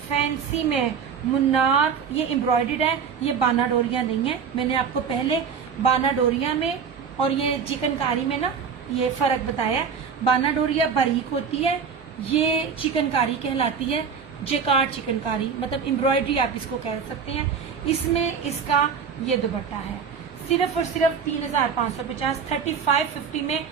फैंसी में मुन्नार ये एम्ब्रॉयडर्ड है, ये बाना डोरिया नहीं है। मैंने आपको पहले बाना डोरिया में और ये चिकनकारी में ना ये फर्क बताया। बाना डोरिया बारीक होती है, ये चिकनकारी कहलाती है, जेकार्ड चिकनकारी, मतलब एम्ब्रॉयडरी आप इसको कह सकते हैं। इसमें इसका ये दुपट्टा है, सिर्फ और सिर्फ 3550, 3550 में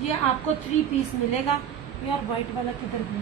ये आपको 3 पीस मिलेगा। यार व्हाइट वाला किधर गया?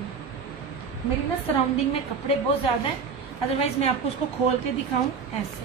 मेरी ना सराउंडिंग में कपड़े बहुत ज्यादा हैं, अदरवाइज मैं आपको उसको खोल के दिखाऊं। ऐसे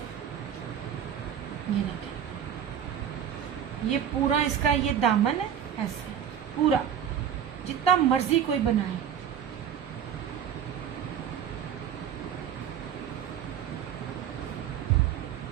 ये देखें, ये पूरा इसका ये दामन है, ऐसे पूरा जितना मर्जी कोई बनाए।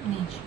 नहीं जी,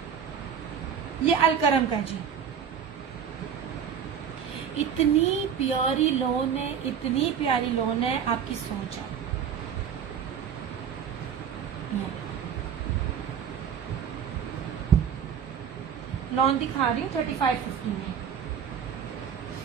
ये अलकरम का जी, इतनी प्यारी लोन है, इतनी प्यारी लोन है, आपकी सोच है। लॉन दिखा रही हूँ 3550 में,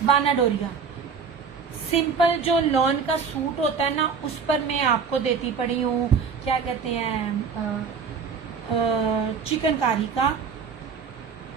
बाना डोरिया। सिंपल जो लॉन का सूट होता है ना, उस पर मैं आपको देती पड़ी हूँ, क्या कहते हैं, चिकनकारी का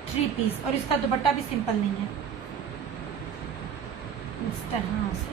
3 पीस, और इसका दुपट्टा भी सिंपल नहीं है, इस तरह से।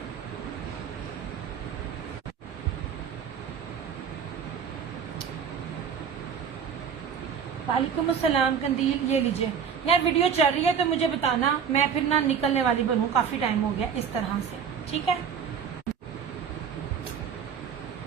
वालेकुम अस्सलाम कंदील, ये लीजिए। यार वीडियो चल रही है तो मुझे बताना, मैं फिर ना निकलने वाली बनूं, काफी टाइम हो गया। इस तरह से ठीक है,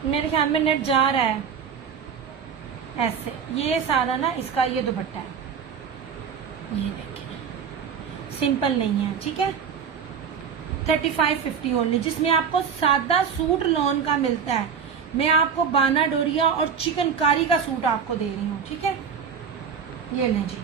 मेरे ख्याल में नेट जा रहा है। ऐसे ये सारा ना इसका ये दुपट्टा है, ये देखिए सिंपल नहीं है, ठीक है। 3550 ओनली, जिसमें आपको सादा सूट लॉन का मिलता है। मैं आपको बाना डोरिया और चिकनकारी का सूट आपको दे रही हूँ, ठीक है। ये लें जी,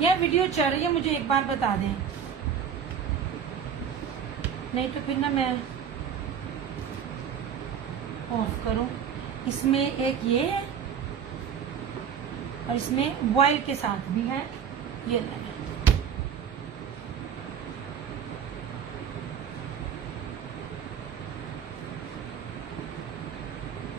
यह वीडियो चल रही है, मुझे एक बार बता दें, नहीं तो फिर ना मैं ऑफ करूं। इसमें एक ये है और इसमें वॉइल के साथ भी है, ये लगा।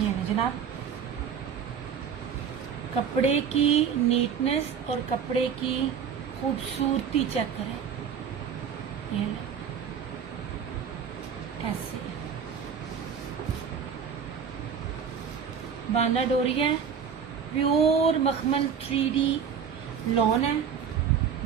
ये है जनाब, कपड़े की नीटनेस और कपड़े की खूबसूरती चेक करें। ये ऐसे बांदा डोरी है, प्योर मखमल 3D लॉन है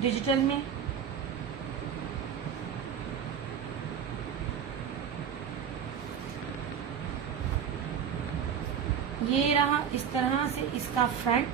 डिजिटल में। ये रहा इस तरह से इसका फ्रंट,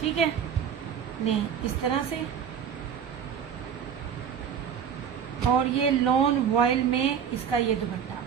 ठीक है, नहीं इस तरह से, और ये लॉन वॉइल में इसका ये दुपट्टा।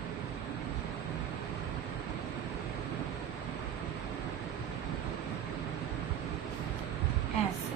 ऐसे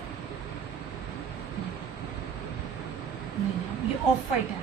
ये ऑफ वाइट है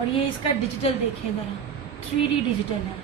और ये इसका डिजिटल देखें जरा, 3D डिजिटल है।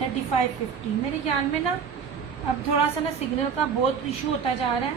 3550। मेरे ख्याल में ना अब थोड़ा सा ना सिग्नल का बहुत इशू होता जा रहा है,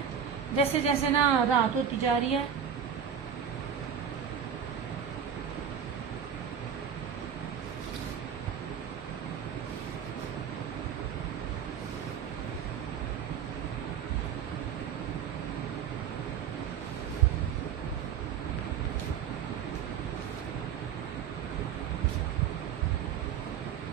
जैसे जैसे ना रात होती जा रही है।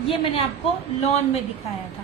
ये मैंने आपको लॉन में दिखाया था।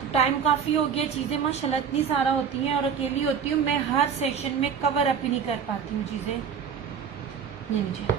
तो टाइम काफी हो गया, चीजें माशाल्लाह इतनी सारा होती हैं और अकेली होती हूँ मैं, हर सेशन में कवर अप ही नहीं कर पाती हूँ चीजें। ये लीजिए,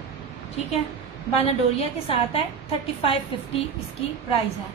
ठीक है, बाना डोरिया के साथ है, 3550 इसकी प्राइस है।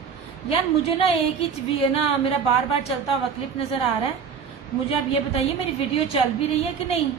यार मुझे ना एक ही ना मेरा बार बार चलता हुआ क्लिप नजर आ रहा है, मुझे आप ये बताइए मेरी वीडियो चल भी रही है कि नहीं।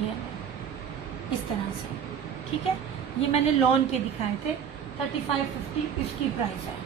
ये इस तरह से, ठीक है, ये मैंने लॉन के दिखाए थे, 3550 इसकी प्राइस है।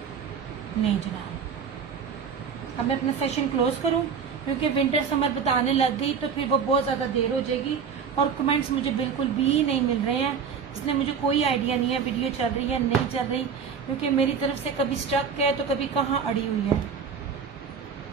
नहीं जनाब, अब मैं अपना सेशन क्लोज करूं क्योंकि विंटर समर बताने लग गई तो फिर वो बहुत ज्यादा देर हो जाएगी और कमेंट्स मुझे बिल्कुल भी नहीं मिल रहे हैं, इसलिए मुझे कोई आइडिया नहीं है वीडियो चल रही है नहीं चल रही, क्योंकि मेरी तरफ से कभी स्टक है तो कभी कहाँ अड़ी हुई है,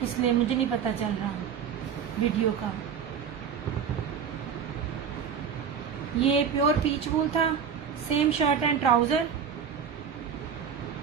इसलिए मुझे नहीं पता चल रहा वीडियो का। ये प्योर पीच वूल था, सेम शर्ट एंड ट्राउजर,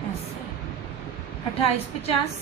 ऐसे 2850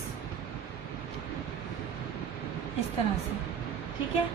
इस तरह से, ठीक है।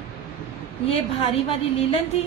ये भारी वाली लीलन थी,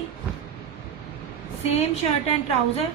सेम शर्ट एंड ट्राउजर,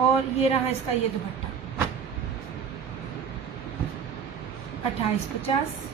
और ये रहा इसका ये दुपट्टा 2850।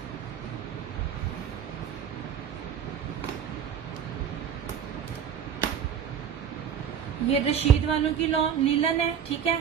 ये रशीद वालों की लीलन है, ठीक है,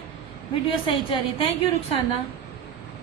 वीडियो सही चल रही। थैंक यू रुखसाना,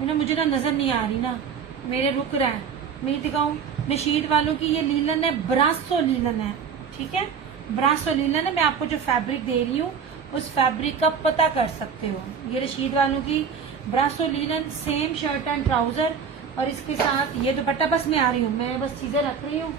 मुझे ना नजर नहीं आ रही ना, मेरे रुक रहा है, मैं दिखाऊं। रशीद वालों की ये लीलन है, ब्रासो लीलन है, ठीक है, ब्रासो लीलन है। मैं आपको जो फैब्रिक दे रही हूँ उस फैब्रिक का पता कर सकते हो। ये रशीद वालों की ब्रासो लीलन, सेम शर्ट एंड ट्राउजर, और इसके साथ ये दुपट्टा। बस मैं आ रही हूँ, मैं बस चीजें रख रही हूँ।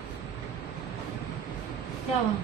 क्या हुआ?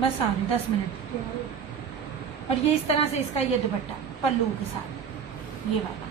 बस आ रही 10 मिनट। और ये इस तरह से इसका ये दुपट्टा पल्लू के साथ, ये वाला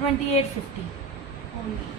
2850 ओनली।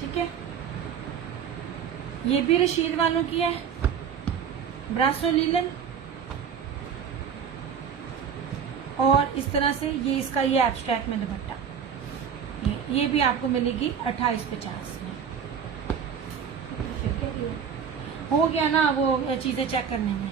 ठीक है, ये भी रशीद वालों की है, ब्रासो लीलन, और इस तरह से ये इसका ये एब्स्ट्रैक्ट में दुपट्टा। ये भी आपको मिलेगी 2850 में। हो गया ना वो चीजें चेक करने में।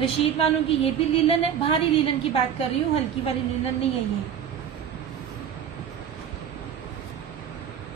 रशीद वालों की ये भी लीलन है, भारी लीलन की बात कर रही हूँ, हल्की वाली लीलन नहीं है ये।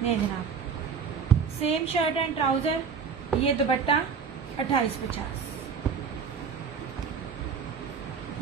नहीं जनाब, सेम शर्ट एंड ट्राउजर, ये दुपट्टा 2850।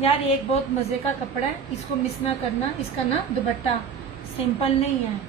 यार एक बहुत मजे का कपड़ा है, इसको मिस ना करना। इसका ना दुपट्टा सिंपल नहीं है।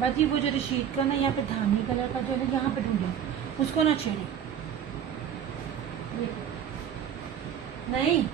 बाकी वो जो रशीद का ना यहाँ पे धानी कलर का जो है यहाँ पे ढूंढे, उसको ना छेड़े। नहीं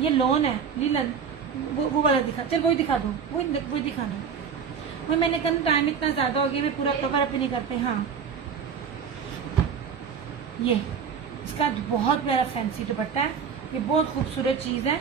ये लोन है लीलन, वो वाला दिखा, चल वही दिखा दो, वही दिखा दो। वो मैंने कहा टाइम इतना ज्यादा हो गया, मैं पूरा कवर अप नहीं करते। हाँ ये इसका बहुत प्यारा फैंसी दुपट्टा है, ये बहुत खूबसूरत चीज है,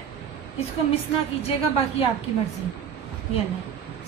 इसको मिस ना कीजिएगा। बाकी आपकी मर्जी। ये नहीं,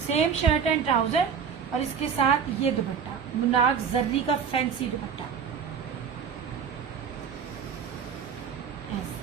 सेम शर्ट एंड ट्राउजर और इसके साथ ये दुपट्टा, मुनाक जर्री का फैंसी दुपट्टा। ऐसे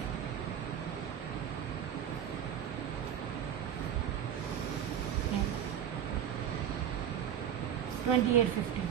2850।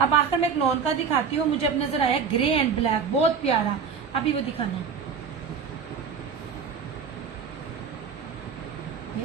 अब आखिर में एक लॉन का दिखाती हूँ, मुझे अब नजर आया ग्रे एंड ब्लैक, बहुत प्यारा। अभी वो दिखाना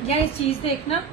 यार, इस चीज देखना,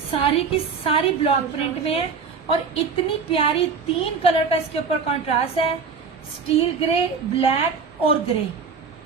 सारी की सारी ब्लॉक प्रिंट में है और इतनी प्यारी 3 कलर का इसके ऊपर कॉन्ट्रास्ट है, स्टील ग्रे, ब्लैक और ग्रे।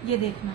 ये देखना,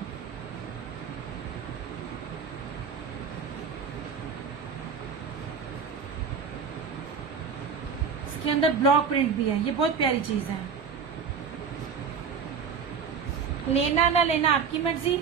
इसके अंदर ब्लॉक प्रिंट भी है, ये बहुत प्यारी चीज है। लेना ना लेना आपकी मर्जी।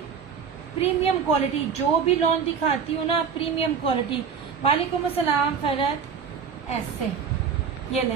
प्रीमियम क्वालिटी, जो भी लॉन दिखाती हूँ ना, प्रीमियम क्वालिटी। वालेकुम अस्सलाम फरत। ऐसे ये ले,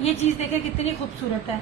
ये चीज देखे कितनी खूबसूरत है,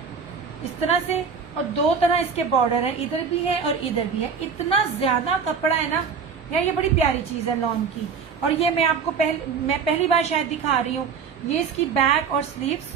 इस तरह से। और 2 तरह इसके बॉर्डर है, इधर भी है और इधर भी है। इतना ज्यादा कपड़ा है ना यार, ये बड़ी प्यारी चीज है लॉन की। और ये मैं आपको मैं पहली बार शायद दिखा रही हूँ। ये इसकी बैक और स्लीव्स।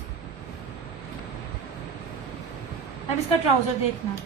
अब इसका ट्राउजर देखना,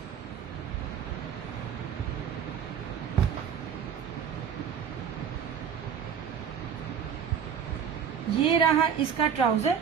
ये रहा इसका ट्राउजर,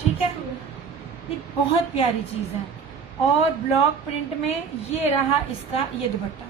ठीक है। ये बहुत प्यारी चीज है। और ब्लॉक प्रिंट में ये रहा इसका ये दुपट्टा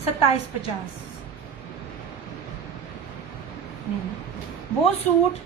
2750। वो सूट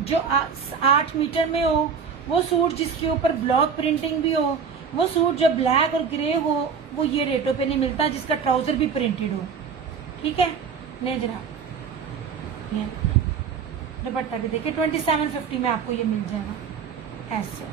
जो 8 मीटर में हो, वो सूट जिसके ऊपर ब्लॉक प्रिंटिंग भी हो, वो सूट जो ब्लैक और ग्रे हो, वो ये रेटों पे नहीं मिलता, जिसका ट्राउजर भी प्रिंटेड हो, ठीक है। नहीं जनाब, ये दुपट्टा भी देखिए 2750 में आपको ये मिल जाएगा। ऐसे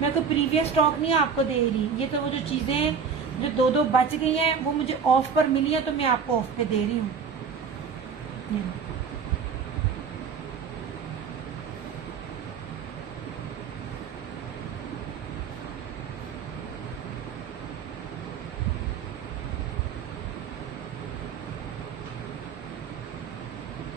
मैं कोई प्रीवियस स्टॉक नहीं आपको दे रही, ये तो वो जो चीजें जो 2 बच गई हैं वो मुझे ऑफ पर मिली है, तो मैं आपको ऑफ पे दे रही हूँ।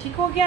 ठीक हो गया।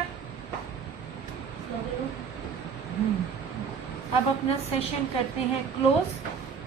अब अपना सेशन करते हैं क्लोज।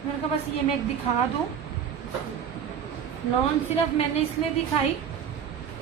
मैंने कहा बस ये मैं दिखा दूं, लॉन सिर्फ मैंने इसलिए दिखाई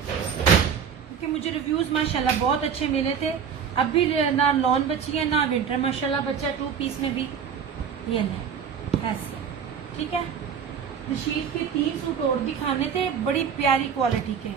क्योंकि मुझे रिव्यूज माशाल्लाह बहुत अच्छे मिले थे। अभी ना लॉन बची है ना विंटर माशाल्लाह बचा, 2 पीस में भी। ये नहीं ऐसे, ठीक है। रशीद के 3 सूट और दिखाने थे, बड़ी प्यारी क्वालिटी के।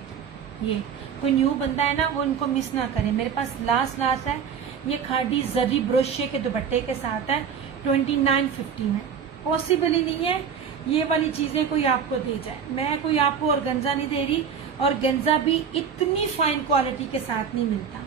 ये कोई न्यू बंदा है ना, वो इनको मिस ना करे। मेरे पास लास्ट है, ये खादी जरी ब्रोशे के दुपट्टे के साथ है 2950 में। पॉसिबल ही नहीं है ये वाली चीजें कोई आपको दे जाए। मैं कोई आपको ऑर्गेन्जा नहीं दे रही, और गेंजा भी इतनी फाइन क्वालिटी के साथ नहीं मिलता।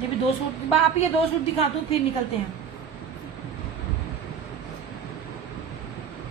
ये भी 2 सूट, आप ये 2 सूट दिखा दूं फिर निकलते हैं।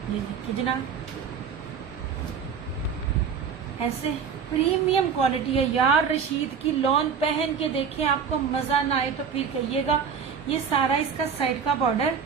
ये देखिए जनाब, ऐसे प्रीमियम क्वालिटी है यार। रशीद की लॉन पहन के देखिए, आपको मजा ना आए तो फिर कहिएगा। ये सारा इसका साइड का बॉर्डर,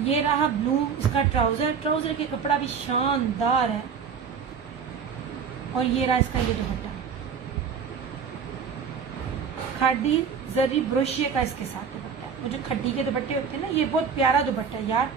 ये रहा ब्लू इसका ट्राउजर। ट्राउजर के कपड़ा भी शानदार है। और ये रहा इसका ये दुपट्टा, खादी जरी ब्रोशिया का इसके साथ दुपट्टा है। वो जो खड्डी के दुपट्टे होते हैं ना, ये बहुत प्यारा दुपट्टा है यार।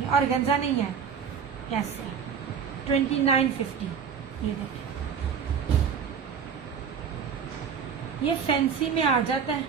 ये ऑर्गेन्जा नहीं है। कैसे 2950। ये देखिए, ये फैंसी में आ जाता है।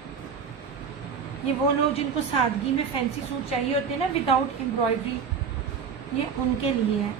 ये वो लोग जिनको सादगी में फैंसी सूट चाहिए होते हैं ना विदाउट एम्ब्रॉयडरी, ये उनके लिए है।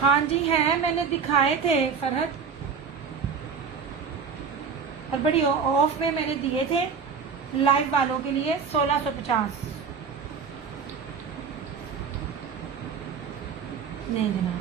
हाँ जी है, मैंने दिखाए थे फरहत, और बड़ी ऑफ में मैंने दिए थे लाइव वालों के लिए 1650। नहीं जनाब,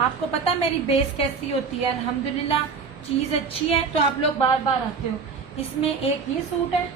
आपको पता मेरी बेस कैसी होती है। अल्हम्दुलिल्लाह चीज अच्छी है तो आप लोग बार बार आते हो। इसमें एक ये सूट है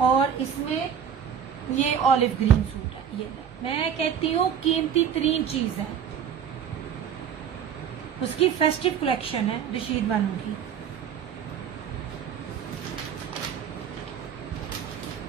और इसमें ये ऑलिव ग्रीन सूट है। ये मैं कहती हूँ कीमती तरीन चीज है। उसकी फेस्टिव कलेक्शन है रशीद वालों की।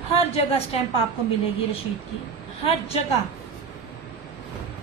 हर जगह स्टैंप आपको मिलेगी रशीद की, हर जगह।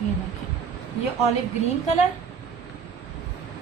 ये देखें, ये ऑलिव ग्रीन कलर,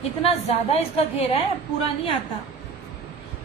इतना ज्यादा इसका घेरा है, पूरा नहीं आता।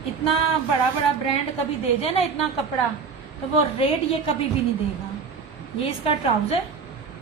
इतना बड़ा बड़ा ब्रांड कभी दे जाए ना इतना कपड़ा, तो वो रेट ये कभी भी नहीं देगा। ये इसका ट्राउजर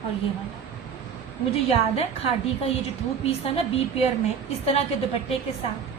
और ये वाला, मुझे याद है खादी का ये जो 2 पीस था ना बी पेयर में, इस तरह के दुपट्टे के साथ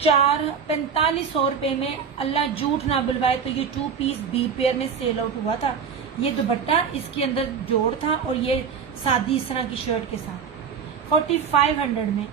4500 रुपए में, अल्लाह झूठ ना बुलवाए तो ये 2 पीस बी पेयर में सेल आउट हुआ था। ये दुपट्टा, इसके अंदर जोड़ था और ये सादी इस तरह की शर्ट के साथ 4500 में।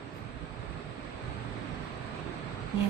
ये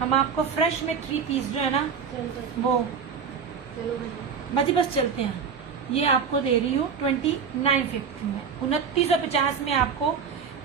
हम आपको फ्रेश में 3 पीस जो है ना वो बस चलते हैं। ये आपको दे रही हूँ 2950 में। 2950 में आपको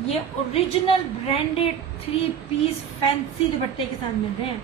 ये ओरिजिनल ब्रांडेड 3 पीस फैंसी दुपट्टे के साथ मिल रहे हैं।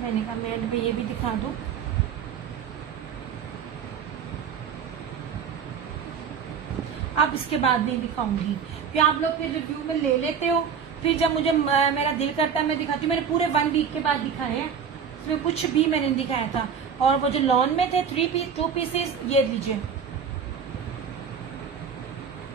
मैंने कहा मैं एंड पे ये भी दिखा दूं। अब इसके बाद नहीं दिखाऊंगी कि आप लोग फिर रिव्यू में ले लेते हो, फिर जब मुझे मेरा दिल करता है मैं दिखाती हूँ। मैंने पूरे 1 वीक के बाद दिखाए हैं, इसमें कुछ भी मैंने नहीं दिखाया था। और वो जो लॉन में थे 2 पीसेस, ये लीजिए,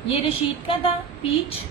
ये रशीद का था पीच,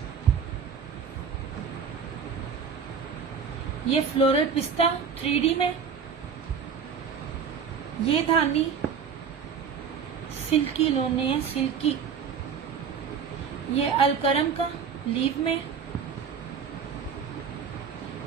ये फ्लोरल पिस्ता 3D में, ये धानी सिल्की लोने है, सिल्की, ये अलकरम का लीव में,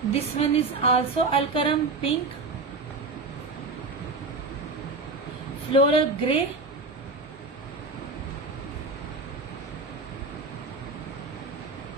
this one is also Alkaram pink, floral grey,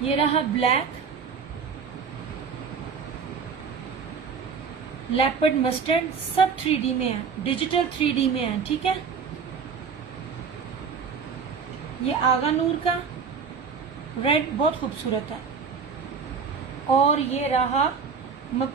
ये रहा ब्लैक, लेपर्ड मस्टर्ड, सब 3D में है, डिजिटल 3D में है, ठीक है। ये आगा नूर का रेड बहुत खूबसूरत है। और ये रहा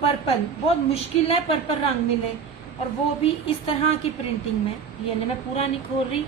पर्पल, बहुत मुश्किल है पर्पल रंग मिले, और वो भी इस तरह की प्रिंटिंग में। ये मैं पूरा नहीं खोल रही,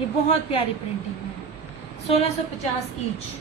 ये बहुत प्यारी प्रिंटिंग में है। 1650 ईच।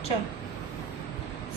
चलो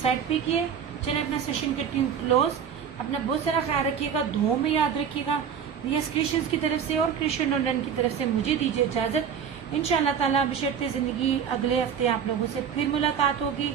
साइड पे किए, चले अपना सेशन करती हूँ क्लोज। अपना बहुत सारा ख्याल रखिएगा, दुआओं में याद रखिएगा। यस क्रिश्चियंस की तरफ से और क्रिश्चियन लंदन की तरफ से मुझे दीजिए इजाजत। इंशाअल्लाह ताला बशर्ते जिंदगी अगले हफ्ते आप लोगों से फिर मुलाकात होगी।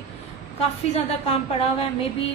काफी ज्यादा काम पड़ा हुआ है, मे बी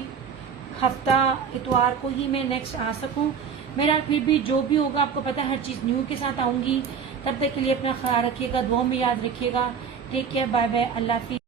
हफ्ता इतवार को ही मैं नेक्स्ट आ सकूं। मेरा फिर भी जो भी होगा आपको पता है, हर चीज न्यू के साथ आऊंगी। तब तक के लिए अपना ख्याल रखिएगा, दुआओं में याद रखिएगा। टेक केयर, बाय बाय, अल्लाह हाफिज़।